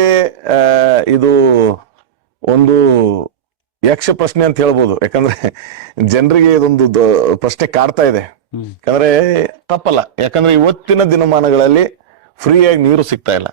ಇದು ಒಂದು ಯಕ್ಷ ಪ್ರಶ್ನೆ ಅಂತ ಹೇಳ್ಬೋದು. ಯಾಕಂದ್ರೆ ಜನರಿಗೆ ಇದೊಂದು ಪ್ರಶ್ನೆ ಕಾಡ್ತಾ ಇದೆ. ಯಾಕಂದ್ರೆ ತಪ್ಪಲ್ಲ, ಯಾಕಂದ್ರೆ ಇವತ್ತಿನ ದಿನಮಾನಗಳಲ್ಲಿ ಫ್ರೀಯಾಗಿ ನೀರು ಸಿಗ್ತಾ ಇಲ್ಲ.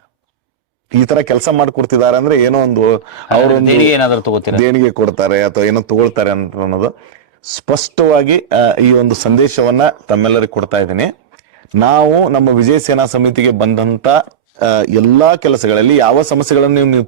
ಈ ತರ ಕೆಲಸ ಮಾಡ್ಕೊಡ್ತಿದ್ದಾರೆ ಅಂದ್ರೆ ಏನೋ ಒಂದು ಅವರೊಂದು ದೇಣಿಗೆ ಕೊಡ್ತಾರೆ ಅಥವಾ ಏನೋ ತಗೊಳ್ತಾರೆ ಅಂತ ಅನ್ನೋದು ಸ್ಪಷ್ಟವಾಗಿ ಈ ಒಂದು ಸಂದೇಶವನ್ನ ತಮ್ಮೆಲ್ಲರಿಗೆ ಕೊಡ್ತಾ ಇದ್ದೀನಿ. ನಾವು ನಮ್ಮ ವಿಜಯ ಸೇನಾ ಸಮಿತಿಗೆ ಬಂದಂತ ಎಲ್ಲಾ ಕೆಲಸಗಳಲ್ಲಿ ಯಾವ ಸಮಸ್ಯೆಗಳನ್ನು ನೀವು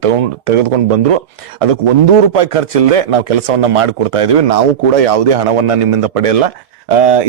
ತೆಗೆದುಕೊಂಡು ಬಂದ್ರು ಅದಕ್ಕೆ 1 ರೂಪಾಯಿ ಖರ್ಚಿಲ್ಲದೆ ನಾವು ಕೆಲಸವನ್ನ ಮಾಡಿಕೊಡ್ತಾ ಇದೀವಿ. ನಾವು ಕೂಡ ಯಾವುದೇ ಹಣವನ್ನ ನಿಮ್ಮಿಂದ ಪಡೆಯಲ್ಲ.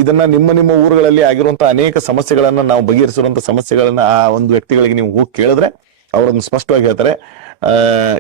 ಇದನ್ನ ನಿಮ್ಮ ಊರುಗಳಲ್ಲಿ ಆಗಿರುವಂತಹ ಅನೇಕ ಸಮಸ್ಯೆಗಳನ್ನ ನಾವು ಬಗೆಹರಿಸಿರುವಂತ ಸಮಸ್ಯೆಗಳನ್ನ ಆ ಒಂದು ವ್ಯಕ್ತಿಗಳಿಗೆ ನೀವು ಹೋಗಿ ಕೇಳಿದ್ರೆ ಅವರನ್ನು ಸ್ಪಷ್ಟವಾಗಿ ಹೇಳ್ತಾರೆ.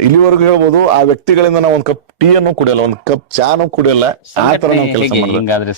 ಇಲ್ಲಿವರೆಗೂ ಹೇಳ್ಬೋದು, ಆ ವ್ಯಕ್ತಿಗಳಿಂದ ನಾವು ಒಂದು ಕಪ್ ಟೀ ಅನ್ನು ಕುಡಿಯಲ್ಲ, ಒಂದು ಕಪ್ ಚಾನು ಕುಡಿಯಲ್ಲ. ಆ ತರ ನಾವು ಕೆಲಸ ಮಾಡಿದ್ರೆ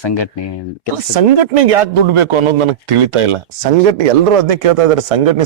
ಸಂಘಟನೆಗೆ ಯಾಕೆ ದುಡ್ಡು ಬೇಕು ಅನ್ನೋದು ನನಗೆ ತಿಳಿತಾ ಇಲ್ಲ. ಸಂಘಟನೆ ಎಲ್ಲರೂ ಅದನ್ನೇ ಕೇಳ್ತಾ ಇದಾರೆ,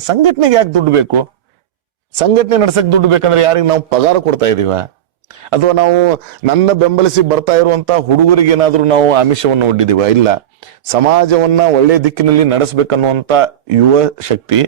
ಸಂಘಟನೆಗೆ ಯಾಕೆ ದುಡ್ಡು ಬೇಕು? ಸಂಘಟನೆ ನಡ್ಸಕ್ ದುಡ್ಡು ಬೇಕಂದ್ರೆ ಯಾರಿಗೆ ನಾವು ಪಗಾರ ಕೊಡ್ತಾ ಇದೀವ? ಅಥವಾ ನಾವು ನನ್ನ ಬೆಂಬಲಿಸಿ ಬರ್ತಾ ಇರುವಂತ ಹುಡುಗರಿಗೆ ಏನಾದ್ರೂ ನಾವು ಆಮಿಷವನ್ನು ಒಡ್ಡಿದೀವ? ಇಲ್ಲ. ಸಮಾಜವನ್ನ ಒಳ್ಳೆ ದಿಕ್ಕಿನಲ್ಲಿ ನಡೆಸ್ಬೇಕನ್ನುವಂತ ಯುವ ಶಕ್ತಿ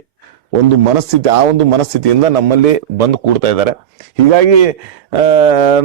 ಒಂದು ಮನಸ್ಥಿತಿ, ಆ ಒಂದು ಮನಸ್ಥಿತಿಯಿಂದ ನಮ್ಮಲ್ಲಿ ಬಂದು ಕೂಡ್ತಾ ಇದ್ದಾರೆ. ಹೀಗಾಗಿ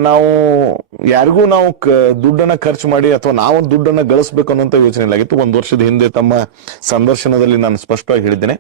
ನಾವು ಯಾರಿಗೂ ನಾವು ದುಡ್ಡನ್ನ ಖರ್ಚು ಮಾಡಿ ಅಥವಾ ನಾವು ದುಡ್ಡನ್ನ ಗಳಿಸ್ಬೇಕು ಅನ್ನೋಂಥ ಯೋಚನೆ ಇಲ್ಲಾಗಿತ್ತು. 1 ವರ್ಷದ ಹಿಂದೆ ತಮ್ಮ ಸಂದರ್ಶನದಲ್ಲಿ ನಾನು ಸ್ಪಷ್ಟವಾಗಿ ಹೇಳಿದ್ದೇನೆ,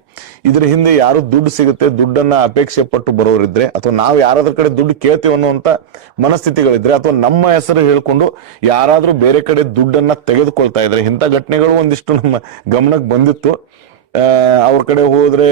ಇದ್ರ ಹಿಂದೆ ಯಾರು ದುಡ್ಡು ಸಿಗುತ್ತೆ, ದುಡ್ಡನ್ನ ಅಪೇಕ್ಷೆ ಪಟ್ಟು ಬರೋರಿದ್ರೆ ಅಥವಾ ನಾವು ಯಾರಾದ್ರ ಕಡೆ ದುಡ್ಡು ಕೇಳ್ತೇವೆ ಅನ್ನುವಂತ ಮನಸ್ಥಿತಿಗಳಿದ್ರೆ ಅಥವಾ ನಮ್ಮ ಹೆಸರು ಹೇಳ್ಕೊಂಡು ಯಾರಾದ್ರೂ ಬೇರೆ ಕಡೆ ದುಡ್ಡನ್ನ ತೆಗೆದುಕೊಳ್ತಾ ಇದ್ರೆ, ಇಂಥ ಘಟನೆಗಳು ಒಂದಿಷ್ಟು ನಮ್ಮ ಗಮನಕ್ಕೆ ಬಂದಿತ್ತು. ಅವ್ರ ಕಡೆ ಹೋದ್ರೆ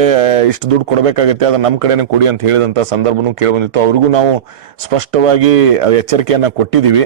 ಇಷ್ಟು ದುಡ್ಡು ಕೊಡಬೇಕಾಗತ್ತೆ, ಅದನ್ನ ನಮ್ಮ ಕಡೆನೆ ಕೊಡಿ ಅಂತ ಹೇಳಿದಂತ ಸಂದರ್ಭನೂ ಕೇಳಿ ಬಂದಿತ್ತು. ಅವ್ರಿಗೂ ನಾವು ಸ್ಪಷ್ಟವಾಗಿ ಎಚ್ಚರಿಕೆಯನ್ನ ಕೊಟ್ಟಿದೀವಿ.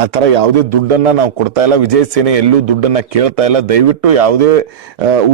ಆ ತರ ಯಾವುದೇ ದುಡ್ಡನ್ನ ನಾವು ಕೊಡ್ತಾ ಇಲ್ಲ. ವಿಜಯ ಸೇನೆ ಎಲ್ಲೂ ದುಡ್ಡನ್ನ ಕೇಳ್ತಾ ಇಲ್ಲ. ದಯವಿಟ್ಟು ಯಾವುದೇ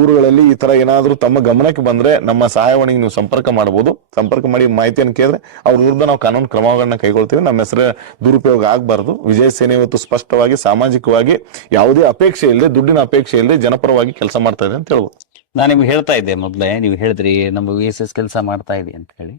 ಊರುಗಳಲ್ಲಿ ಈ ತರ ಏನಾದ್ರೂ ತಮ್ಮ ಗಮನಕ್ಕೆ ಬಂದ್ರೆ ನಮ್ಮ ಸಹಾಯವಾಣಿಗೆ ನೀವು ಸಂಪರ್ಕ ಮಾಡಬಹುದು. ಸಂಪರ್ಕ ಮಾಡಿ ಮಾಹಿತಿಯನ್ನು ಕೇಳಿದ್ರೆ ಅವ್ರ ವಿರುದ್ಧ ನಾವು ಕಾನೂನು ಕ್ರಮಗಳನ್ನ ಕೈಗೊಳ್ತೀವಿ. ನಮ್ಮ ಹೆಸರು ದುರುಪಯೋಗ ಆಗ್ಬಾರ್ದು. ವಿಜಯ ಸೇನೆ ಇವತ್ತು ಸ್ಪಷ್ಟವಾಗಿ ಸಾಮಾಜಿಕವಾಗಿ ಯಾವುದೇ ಅಪೇಕ್ಷೆ ಇಲ್ಲದೆ, ದುಡ್ಡಿನ ಅಪೇಕ್ಷೆ ಇಲ್ಲದೆ ಜನಪರವಾಗಿ ಕೆಲಸ ಮಾಡ್ತಾ ಇದೆ ಅಂತ ಹೇಳ್ಬೋದು. ನಾನು ನಿಮ್ಗೆ ಹೇಳ್ತಾ ಇದ್ದೆ ಮೊದ್ಲೇ, ನೀವು ಹೇಳಿದ್ರಿ ನಮ್ಮ VSS ಕೆಲಸ ಮಾಡ್ತಾ ಇದೆ ಅಂತ ಹೇಳಿ.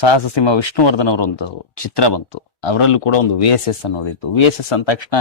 ಸಾಹಸ ಸಿಂಹ ವಿಷ್ಣುವರ್ಧನ್ ಅವರ ಒಂದು ಚಿತ್ರ ಬಂತು, ಅವರಲ್ಲೂ ಕೂಡ ಒಂದು VSS ಅನ್ನೋದಿತ್ತು. VSS ಅಂದ ತಕ್ಷಣ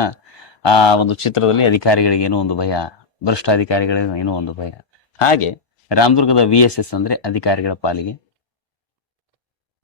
ಆ ಒಂದು ಚಿತ್ರದಲ್ಲಿ ಅಧಿಕಾರಿಗಳಿಗೆ ಏನೋ ಒಂದು ಭಯ, ಭ್ರಷ್ಟ ಅಧಿಕಾರಿಗಳಿಗೆ ಏನೋ ಒಂದು ಭಯ. ಹಾಗೆ ರಾಮದುರ್ಗದ VSS ಅಂದ್ರೆ ಅಧಿಕಾರಿಗಳ ಪಾಲಿಗೆ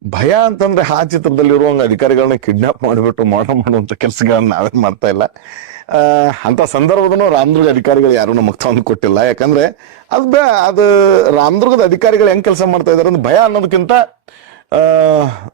ಭಯ ಅಂತಂದ್ರೆ ಆ ಚಿತ್ರದಲ್ಲಿರುವಂಗ ಅಧಿಕಾರಿಗಳನ್ನ ಕಿಡ್ನಾಪ್ ಮಾಡಿಬಿಟ್ಟು ಮಾಡುವಂತ ಕೆಲಸಗಳನ್ನ ನಾವೇನ್ ಮಾಡ್ತಾ ಇಲ್ಲ. ಅಂತ ಸಂದರ್ಭದನ್ನು ರಾಮದುರ್ಗ ಅಧಿಕಾರಿಗಳು ಯಾರು ನಮಗ್ ತಂದು ಕೊಟ್ಟಿಲ್ಲ. ಯಾಕಂದ್ರೆ ಅದು ರಾಮದುರ್ಗದ ಅಧಿಕಾರಿಗಳು ಹೆಂಗ್ ಕೆಲಸ ಮಾಡ್ತಾ ಇದಾರೆ ಅಂದ್ರೆ ಭಯ ಅನ್ನೋದಕ್ಕಿಂತ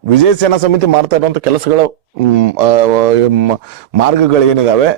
ವಿಜಯ ಸೇನಾ ಸಮಿತಿ ಮಾಡ್ತಾ ಇರುವಂತ ಕೆಲಸಗಳ ಮಾರ್ಗಗಳೇನಿದಾವೆ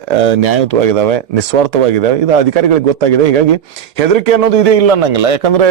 ನ್ಯಾಯಯುತವಾಗಿದಾವೆ, ನಿಸ್ವಾರ್ಥವಾಗಿದಾವೆ, ಇದು ಅಧಿಕಾರಿಗಳಿಗೆ ಗೊತ್ತಾಗಿದೆ. ಹೀಗಾಗಿ ಹೆದರಿಕೆ ಅನ್ನೋದು ಇದೇ ಇಲ್ಲ ಅನ್ನಂಗಿಲ್ಲ. ಯಾಕಂದ್ರೆ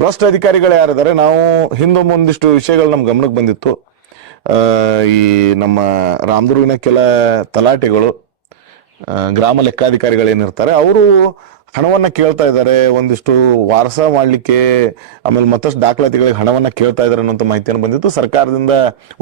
ಭ್ರಷ್ಟ ಅಧಿಕಾರಿಗಳು ಯಾರಿದ್ದಾರೆ, ನಾವು ಹಿಂದೊಮ್ಮೆ ಒಂದಿಷ್ಟು ವಿಷಯಗಳು ನಮ್ ಗಮನಕ್ಕೆ ಬಂದಿತ್ತು. ಈ ನಮ್ಮ ರಾಮದುರ್ಗಿನ ಕೆಲ ತಲಾಟೆಗಳು, ಗ್ರಾಮ ಲೆಕ್ಕಾಧಿಕಾರಿಗಳೇನಿರ್ತಾರೆ, ಅವರು ಹಣವನ್ನ ಕೇಳ್ತಾ ಇದ್ದಾರೆ. ಒಂದಿಷ್ಟು ವಾರಸ ಮಾಡ್ಲಿಕ್ಕೆ, ಆಮೇಲೆ ಮತ್ತಷ್ಟು ದಾಖಲಾತಿಗಳಿಗೆ ಹಣವನ್ನ ಕೇಳ್ತಾ ಇದಾರೆ ಅನ್ನೋಂಥ ಮಾಹಿತಿಯನ್ನು ಬಂದಿತ್ತು. ಸರ್ಕಾರದಿಂದ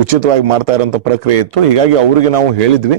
ಉಚಿತವಾಗಿ ಮಾಡ್ತಾ ಇರೋಂಥ ಪ್ರಕ್ರಿಯೆ ಇತ್ತು. ಹೀಗಾಗಿ ಅವರಿಗೆ ನಾವು ಹೇಳಿದ್ವಿ.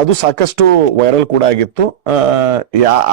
ಅದು ಸಾಕಷ್ಟು ವೈರಲ್ ಕೂಡ ಆಗಿತ್ತು.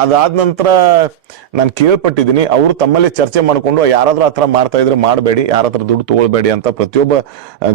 ಅದಾದ ನಂತರ ನಾನು ಕೇಳ್ಪಟ್ಟಿದ್ದೀನಿ, ಅವರು ತಮ್ಮಲ್ಲಿ ಚರ್ಚೆ ಮಾಡ್ಕೊಂಡು ಯಾರಾದ್ರೂ ಆತರ ಮಾಡ್ತಾ ಇದ್ರೆ ಮಾಡಬೇಡಿ, ಯಾರ ಹತ್ರ ದುಡ್ಡು ತಗೊಳ್ಬೇಡಿ ಅಂತ ಪ್ರತಿಯೊಬ್ಬ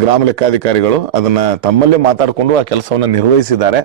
ಗ್ರಾಮ ಲೆಕ್ಕಾಧಿಕಾರಿಗಳು ಅದನ್ನ ತಮ್ಮಲ್ಲೇ ಮಾತಾಡ್ಕೊಂಡು ಆ ಕೆಲಸವನ್ನ ನಿರ್ವಹಿಸಿದ್ದಾರೆ.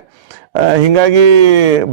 ಹಿಂಗಾಗಿ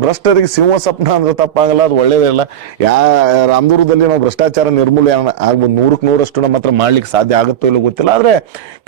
ಭ್ರಷ್ಟರಿಗೆ ಸಿಂಹ ಸ್ವಪ್ನ ಅಂದ್ರೆ ತಪ್ಪಾಗಲ್ಲ, ಅದು ಒಳ್ಳೇದಿಲ್ಲ. ರಾಮದುರ್ಗದಲ್ಲಿ ನಾವು ಭ್ರಷ್ಟಾಚಾರ ನಿರ್ಮೂಲನೆ ಆಗ್ಬೋದು, 100% ನಮ್ಮ ಹತ್ರ ಮಾಡ್ಲಿಕ್ಕೆ ಸಾಧ್ಯ ಆಗುತ್ತೋ ಇಲ್ಲೋ ಗೊತ್ತಿಲ್ಲ. ಆದ್ರೆ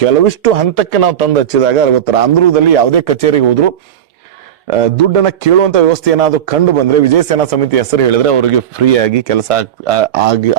ಕೆಲವಿಷ್ಟು ಹಂತಕ್ಕೆ ನಾವು ತಂದು ಹಚ್ಚಿದಾಗ ಇವತ್ತು ರಾಮದುರ್ಗದಲ್ಲಿ ಯಾವುದೇ ಕಚೇರಿಗೆ ಹೋದ್ರು ದುಡ್ಡನ್ನ ಕೇಳುವಂತ ವ್ಯವಸ್ಥೆ ಏನಾದ್ರು ಕಂಡು ಬಂದ್ರೆ ವಿಜಯ ಸೇನಾ ಸಮಿತಿ ಹೆಸರು ಹೇಳಿದ್ರೆ ಅವರಿಗೆ ಫ್ರೀ ಆಗಿ ಕೆಲಸ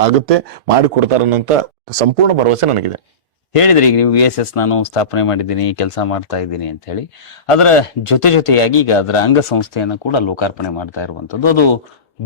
ಆಗುತ್ತೆ, ಮಾಡಿಕೊಡ್ತಾರೆ ಅನ್ನೋಂತ ಸಂಪೂರ್ಣ ಭರವಸೆ ನನಗಿದೆ. ಹೇಳಿದ್ರಿ ಈಗ ನೀವು VSS ನಾನು ಸ್ಥಾಪನೆ ಮಾಡಿದ್ದೀನಿ, ಕೆಲಸ ಮಾಡ್ತಾ ಇದ್ದೀನಿ ಅಂತ ಹೇಳಿ. ಅದರ ಜೊತೆಯಾಗಿ ಈಗ ಅದರ ಅಂಗಸಂಸ್ಥೆಯನ್ನು ಕೂಡ ಲೋಕಾರ್ಪಣೆ ಮಾಡ್ತಾ ಇರುವಂತದ್ದು, ಅದು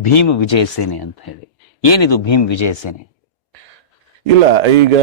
ಭೀಮ್ ವಿಜಯ ಸೇನೆ ಅಂತ ಹೇಳಿ. ಏನಿದು ಭೀಮ್ ವಿಜಯ ಸೇನೆ? ಇಲ್ಲ, ಈಗ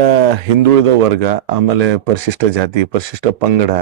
ಹಿಂದುಳಿದ ವರ್ಗ, ಆಮೇಲೆ ಪರಿಶಿಷ್ಟ ಜಾತಿ, ಪರಿಶಿಷ್ಟ ಪಂಗಡ,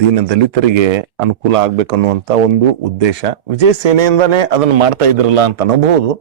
ದೀನ ದಲಿತರಿಗೆ ಅನುಕೂಲ ಆಗ್ಬೇಕನ್ನುವಂತ ಒಂದು ಉದ್ದೇಶ ವಿಜಯ ಸೇನೆಯಿಂದಾನೇ ಅದನ್ನ ಮಾಡ್ತಾ ಇದ್ರಲ್ಲ ಅಂತ ಅನ್ನಬಹುದು.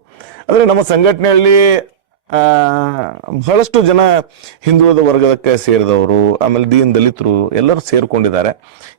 ಆದ್ರೆ ನಮ್ಮ ಸಂಘಟನೆಯಲ್ಲಿ ಬಹಳಷ್ಟು ಜನ ಹಿಂದುಳಿದ ವರ್ಗದಕ್ಕೆ ಸೇರಿದವರು, ಆಮೇಲೆ ದೀನ್ ದಲಿತರು ಎಲ್ಲರೂ ಸೇರ್ಕೊಂಡಿದ್ದಾರೆ.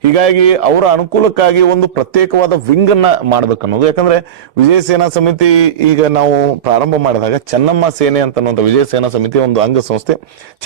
ಹೀಗಾಗಿ ಅವರ ಅನುಕೂಲಕ್ಕಾಗಿ ಒಂದು ಪ್ರತ್ಯೇಕವಾದ ವಿಂಗ್ ಅನ್ನ ಮಾಡ್ಬೇಕನ್ನೋದು. ಯಾಕಂದ್ರೆ ವಿಜಯ ಸೇನಾ ಸಮಿತಿ ಈಗ ನಾವು ಪ್ರಾರಂಭ ಮಾಡಿದಾಗ ಚೆನ್ನಮ್ಮ ಸೇನೆ ಅಂತ ಅನ್ನುವಂಥ ವಿಜಯ ಸೇನಾ ಸಮಿತಿ ಒಂದು ಅಂಗಸಂಸ್ಥೆ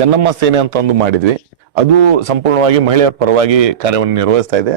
ಚೆನ್ನಮ್ಮ ಸೇನೆ ಅಂತ ಒಂದು ಮಾಡಿದ್ವಿ. ಅದು ಸಂಪೂರ್ಣವಾಗಿ ಮಹಿಳೆಯರ ಪರವಾಗಿ ಕಾರ್ಯವನ್ನು ನಿರ್ವಹಿಸ್ತಾ ಇದೆ.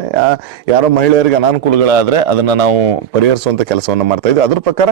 ಯಾರೋ ಮಹಿಳೆಯರಿಗೆ ಅನಾನುಕೂಲಗಳಾದ್ರೆ ಅದನ್ನ ನಾವು ಪರಿಹರಿಸುವಂತ ಕೆಲಸವನ್ನ ಮಾಡ್ತಾ ಇದ್ವಿ. ಅದ್ರ ಪ್ರಕಾರ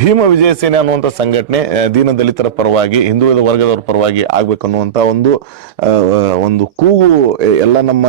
ಭೀಮ ವಿಜಯ ಸೇನೆ ಅನ್ನುವಂಥ ಸಂಘಟನೆ ದೀನ ದಲಿತರ ಪರವಾಗಿ, ಹಿಂದುಳಿದ ವರ್ಗದವರ ಪರವಾಗಿ ಆಗ್ಬೇಕನ್ನುವಂತ ಒಂದು ಕೂಗು ಎಲ್ಲ ನಮ್ಮ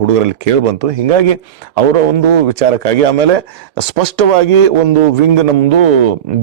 ಹುಡುಗರಲ್ಲಿ ಕೇಳಿ ಬಂತು. ಹಿಂಗಾಗಿ ಅವರ ಒಂದು ವಿಚಾರಕ್ಕಾಗಿ, ಆಮೇಲೆ ಸ್ಪಷ್ಟವಾಗಿ ಒಂದು ವಿಂಗ್ ನಮ್ದು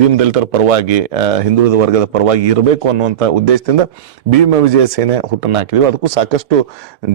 ದೀನ ದಲಿತರ ಪರವಾಗಿ, ಹಿಂದುಳಿದ ವರ್ಗದ ಪರವಾಗಿ ಇರಬೇಕು ಅನ್ನುವಂತ ಉದ್ದೇಶದಿಂದ ಭೀಮ ವಿಜಯ ಸೇನೆ ಹುಟ್ಟನ್ನು ಹಾಕಿದ್ವಿ. ಅದಕ್ಕೂ ಸಾಕಷ್ಟು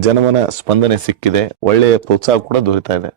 ಜನಮನ ಸ್ಪಂದನೆ ಸಿಕ್ಕಿದೆ, ಒಳ್ಳೆಯ ಪ್ರೋತ್ಸಾಹ ಕೂಡ ದೊರೀತಾ ಇದೆ.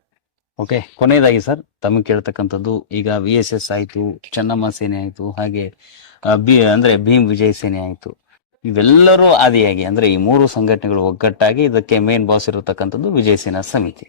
ಓಕೆ, ಕೊನೆಯದಾಗಿ ಸರ್ ತಮಗೆ ಕೇಳ್ತಕ್ಕಂಥದ್ದು, ಈಗ VSS ಆಯ್ತು, ಚೆನ್ನಮ್ಮ ಸೇನೆ ಆಯ್ತು, ಹಾಗೆ ಅಂದ್ರೆ ಭೀಮ್ ವಿಜಯ್ ಸೇನೆ ಆಯ್ತು, ಇವೆಲ್ಲರೂ ಆದಿಯಾಗಿ ಅಂದ್ರೆ ಈ ಮೂರು ಸಂಘಟನೆಗಳು ಒಗ್ಗಟ್ಟಾಗಿ ಇದಕ್ಕೆ ಮೇನ್ ಬಾಸ್ ಇರತಕ್ಕಂಥದ್ದು ವಿಜಯ ಸೇನಾ ಸಮಿತಿ.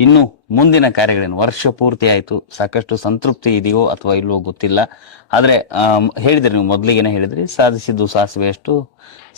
ಇನ್ನು ಮುಂದಿನ ಕಾರ್ಯಗಳೇನು? ವರ್ಷ ಪೂರ್ತಿ ಆಯ್ತು, ಸಾಕಷ್ಟು ಸಂತೃಪ್ತಿ ಇದೆಯೋ ಅಥವಾ ಇಲ್ವೋ ಗೊತ್ತಿಲ್ಲ. ಆದ್ರೆ ಹೇಳಿದ್ರಿ, ನೀವು ಮೊದಲಿಗೆನೆ ಹೇಳಿದ್ರಿ ಸಾಧಿಸಿದ್ದು ಸಾಸಿವೆ ಅಷ್ಟು,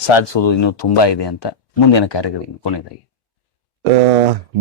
ಸಾಧಿಸೋದು ಇನ್ನೂ ತುಂಬಾ ಇದೆ ಅಂತ. ಮುಂದಿನ ಕಾರ್ಯಗಳೇನು ಕೊನೆಯದಾಗಿ?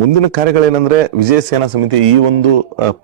ಮುಂದಿನ ಕಾರ್ಯಗಳೇನಂದ್ರೆ ವಿಜಯ ಸೇನಾ ಸಮಿತಿ ಈ ಒಂದು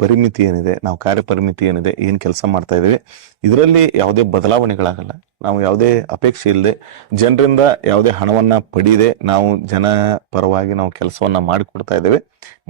ಪರಿಮಿತಿ ಏನಿದೆ, ನಾವು ಕಾರ್ಯ ಪರಿಮಿತಿ ಏನಿದೆ, ಏನ್ ಕೆಲಸ ಮಾಡ್ತಾ ಇದೀವಿ, ಇದರಲ್ಲಿ ಯಾವುದೇ ಬದಲಾವಣೆಗಳಾಗಲ್ಲ. ನಾವು ಯಾವುದೇ ಅಪೇಕ್ಷೆ ಇಲ್ಲದೆ, ಜನರಿಂದ ಯಾವುದೇ ಹಣವನ್ನ ಪಡೆಯದೆ ನಾವು ಜನ ಪರವಾಗಿ ನಾವು ಕೆಲಸವನ್ನ ಮಾಡಿಕೊಡ್ತಾ ಇದ್ದೇವೆ.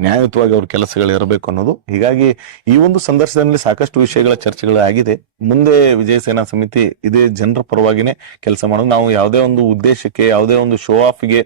ನ್ಯಾಯಯುತವಾಗಿ ಅವ್ರ ಕೆಲಸಗಳು ಇರಬೇಕು ಅನ್ನೋದು. ಹೀಗಾಗಿ ಈ ಒಂದು ಸಂದರ್ಶನದಲ್ಲಿ ಸಾಕಷ್ಟು ವಿಷಯಗಳ ಚರ್ಚೆಗಳು ಆಗಿದೆ. ಮುಂದೆ ವಿಜಯ ಸೇನಾ ಸಮಿತಿ ಇದೇ ಜನರ ಪರವಾಗಿನೇ ಕೆಲಸ ಮಾಡೋದು. ನಾವು ಯಾವುದೇ ಒಂದು ಉದ್ದೇಶಕ್ಕೆ, ಯಾವುದೇ ಒಂದು ಶೋ ಆಫ್ಗೆ,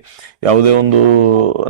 ಯಾವುದೇ ಒಂದು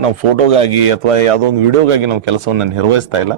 ನಾವು ಫೋಟೋಗಾಗಿ ಅಥವಾ ಯಾವುದೋ ಒಂದು ವಿಡಿಯೋಗಾಗಿ ನಾವು ಕೆಲಸವನ್ನ ನಿರ್ವಹಿಸ್ತಾ ಇಲ್ಲ.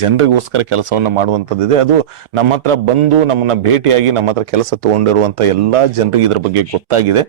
ಜನರಿಗೋಸ್ಕರ ಕೆಲಸವನ್ನ ಮಾಡುವಂತದ್ದಿದೆ. ಅದು ನಮ್ಮ ಹತ್ರ ಬಂದು ನಮ್ಮನ್ನ ಭೇಟಿಯಾಗಿ ನಮ್ಮ ಹತ್ರ ಕೆಲಸ ತಗೊಂಡಿರುವಂತ ಎಲ್ಲಾ ಜನರಿಗೆ ಇದ್ರ ಬಗ್ಗೆ ಗೊತ್ತಾಗಿದೆ.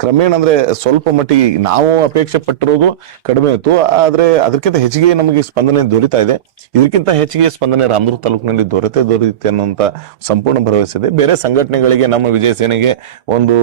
ಕ್ರಮೇಣ ಅಂದ್ರೆ ಸ್ವಲ್ಪ ಮಟ್ಟಿಗೆ ನಾವು ಅಪೇಕ್ಷೆ ಪಟ್ಟಿರೋದು ಕಡಿಮೆ ಇತ್ತು, ಆದ್ರೆ ಅದಕ್ಕಿಂತ ಹೆಚ್ಚಿಗೆ ನಮಗೆ ಸ್ಪಂದನೆ ದೊರೀತಾ ಇದೆ. ಇದಕ್ಕಿಂತ ಹೆಚ್ಚಿಗೆ ಸ್ಪಂದನೆ ರಾಮದುರ್ಗ ತಾಲೂಕಿನಲ್ಲಿ ದೊರೆಯುತ್ತೆ ಅನ್ನುವಂತ ಸಂಪೂರ್ಣ ಭರವಸೆ ಇದೆ. ಬೇರೆ ಸಂಘಟನೆಗಳಿಗೆ ನಮ್ಮ ವಿಜಯ ಸೇನೆಗೆ ಒಂದು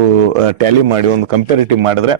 ಟ್ಯಾಲಿ ಮಾಡಿ, ಒಂದು ಕಂಪ್ಯಾರಿಟಿವ್ ಮಾಡಿದ್ರೆ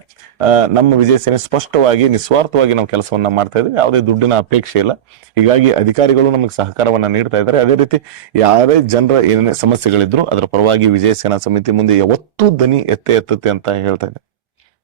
ನಮ್ಮ ವಿಜಯ ಸೇನೆ ಸ್ಪಷ್ಟವಾಗಿ ನಿಸ್ವಾರ್ಥವಾಗಿ ನಾವು ಕೆಲಸವನ್ನ ಮಾಡ್ತಾ ಇದ್ದೀವಿ. ಯಾವುದೇ ದುಡ್ಡಿನ ಅಪೇಕ್ಷೆ ಇಲ್ಲ. ಹೀಗಾಗಿ ಅಧಿಕಾರಿಗಳು ನಮಗೆ ಸಹಕಾರವನ್ನ ನೀಡ್ತಾ ಇದ್ದಾರೆ. ಅದೇ ರೀತಿ ಯಾರೇ ಜನರ ಏನೇ ಸಮಸ್ಯೆಗಳಿದ್ರು ಅದರ ಪರವಾಗಿ ವಿಜಯ ಸೇನಾ ಸಮಿತಿ ಮುಂದೆ ಯಾವತ್ತೂ ದನಿ ಎತ್ತುತ್ತೆ ಅಂತ ಹೇಳ್ತಾ ಇದ್ದೆ.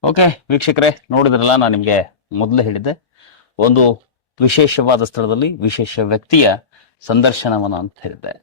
ಓಕೆ ವೀಕ್ಷಕರೇ, ನೋಡಿದ್ರಲ್ಲ, ನಾನು ನಿಮ್ಗೆ ಮೊದಲೇ ಹೇಳಿದ್ದೆ, ಒಂದು ವಿಶೇಷವಾದ ಸ್ಥಳದಲ್ಲಿ ವಿಶೇಷ ವ್ಯಕ್ತಿಯ ಸಂದರ್ಶನವನ್ನ ಅಂತ ಹೇಳಿದ್ದೆ.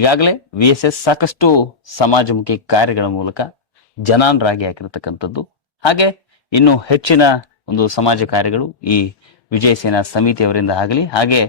ಈಗಾಗಲೇ VSS ಸಾಕಷ್ಟು ಸಮಾಜಮುಖಿ ಕಾರ್ಯಗಳ ಮೂಲಕ ಜನಾನರಾಗಿ ಹಾಕಿರ್ತಕ್ಕಂಥದ್ದು. ಹಾಗೆ ಇನ್ನು ಹೆಚ್ಚಿನ ಒಂದು ಸಮಾಜ ಕಾರ್ಯಗಳು ಈ ವಿಜಯ ಸೇನಾ ಸಮಿತಿಯವರಿಂದ ಆಗಲಿ, ಹಾಗೆ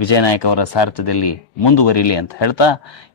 ವಿಜಯನಾಯಕ್ ಅವರ ಸಾರಥ್ಯದಲ್ಲಿ ಮುಂದುವರಿಲಿ ಅಂತ ಹೇಳ್ತಾ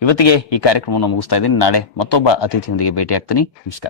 ಇವತ್ತಿಗೆ ಈ ಕಾರ್ಯಕ್ರಮವನ್ನು ಮುಗಿಸ್ತಾ ಇದ್ದೀನಿ. ನಾಳೆ ಮತ್ತೊಬ್ಬ ಅತಿಥಿಯೊಂದಿಗೆ ಭೇಟಿ ಆಗ್ತೀನಿ. ನಮಸ್ಕಾರ.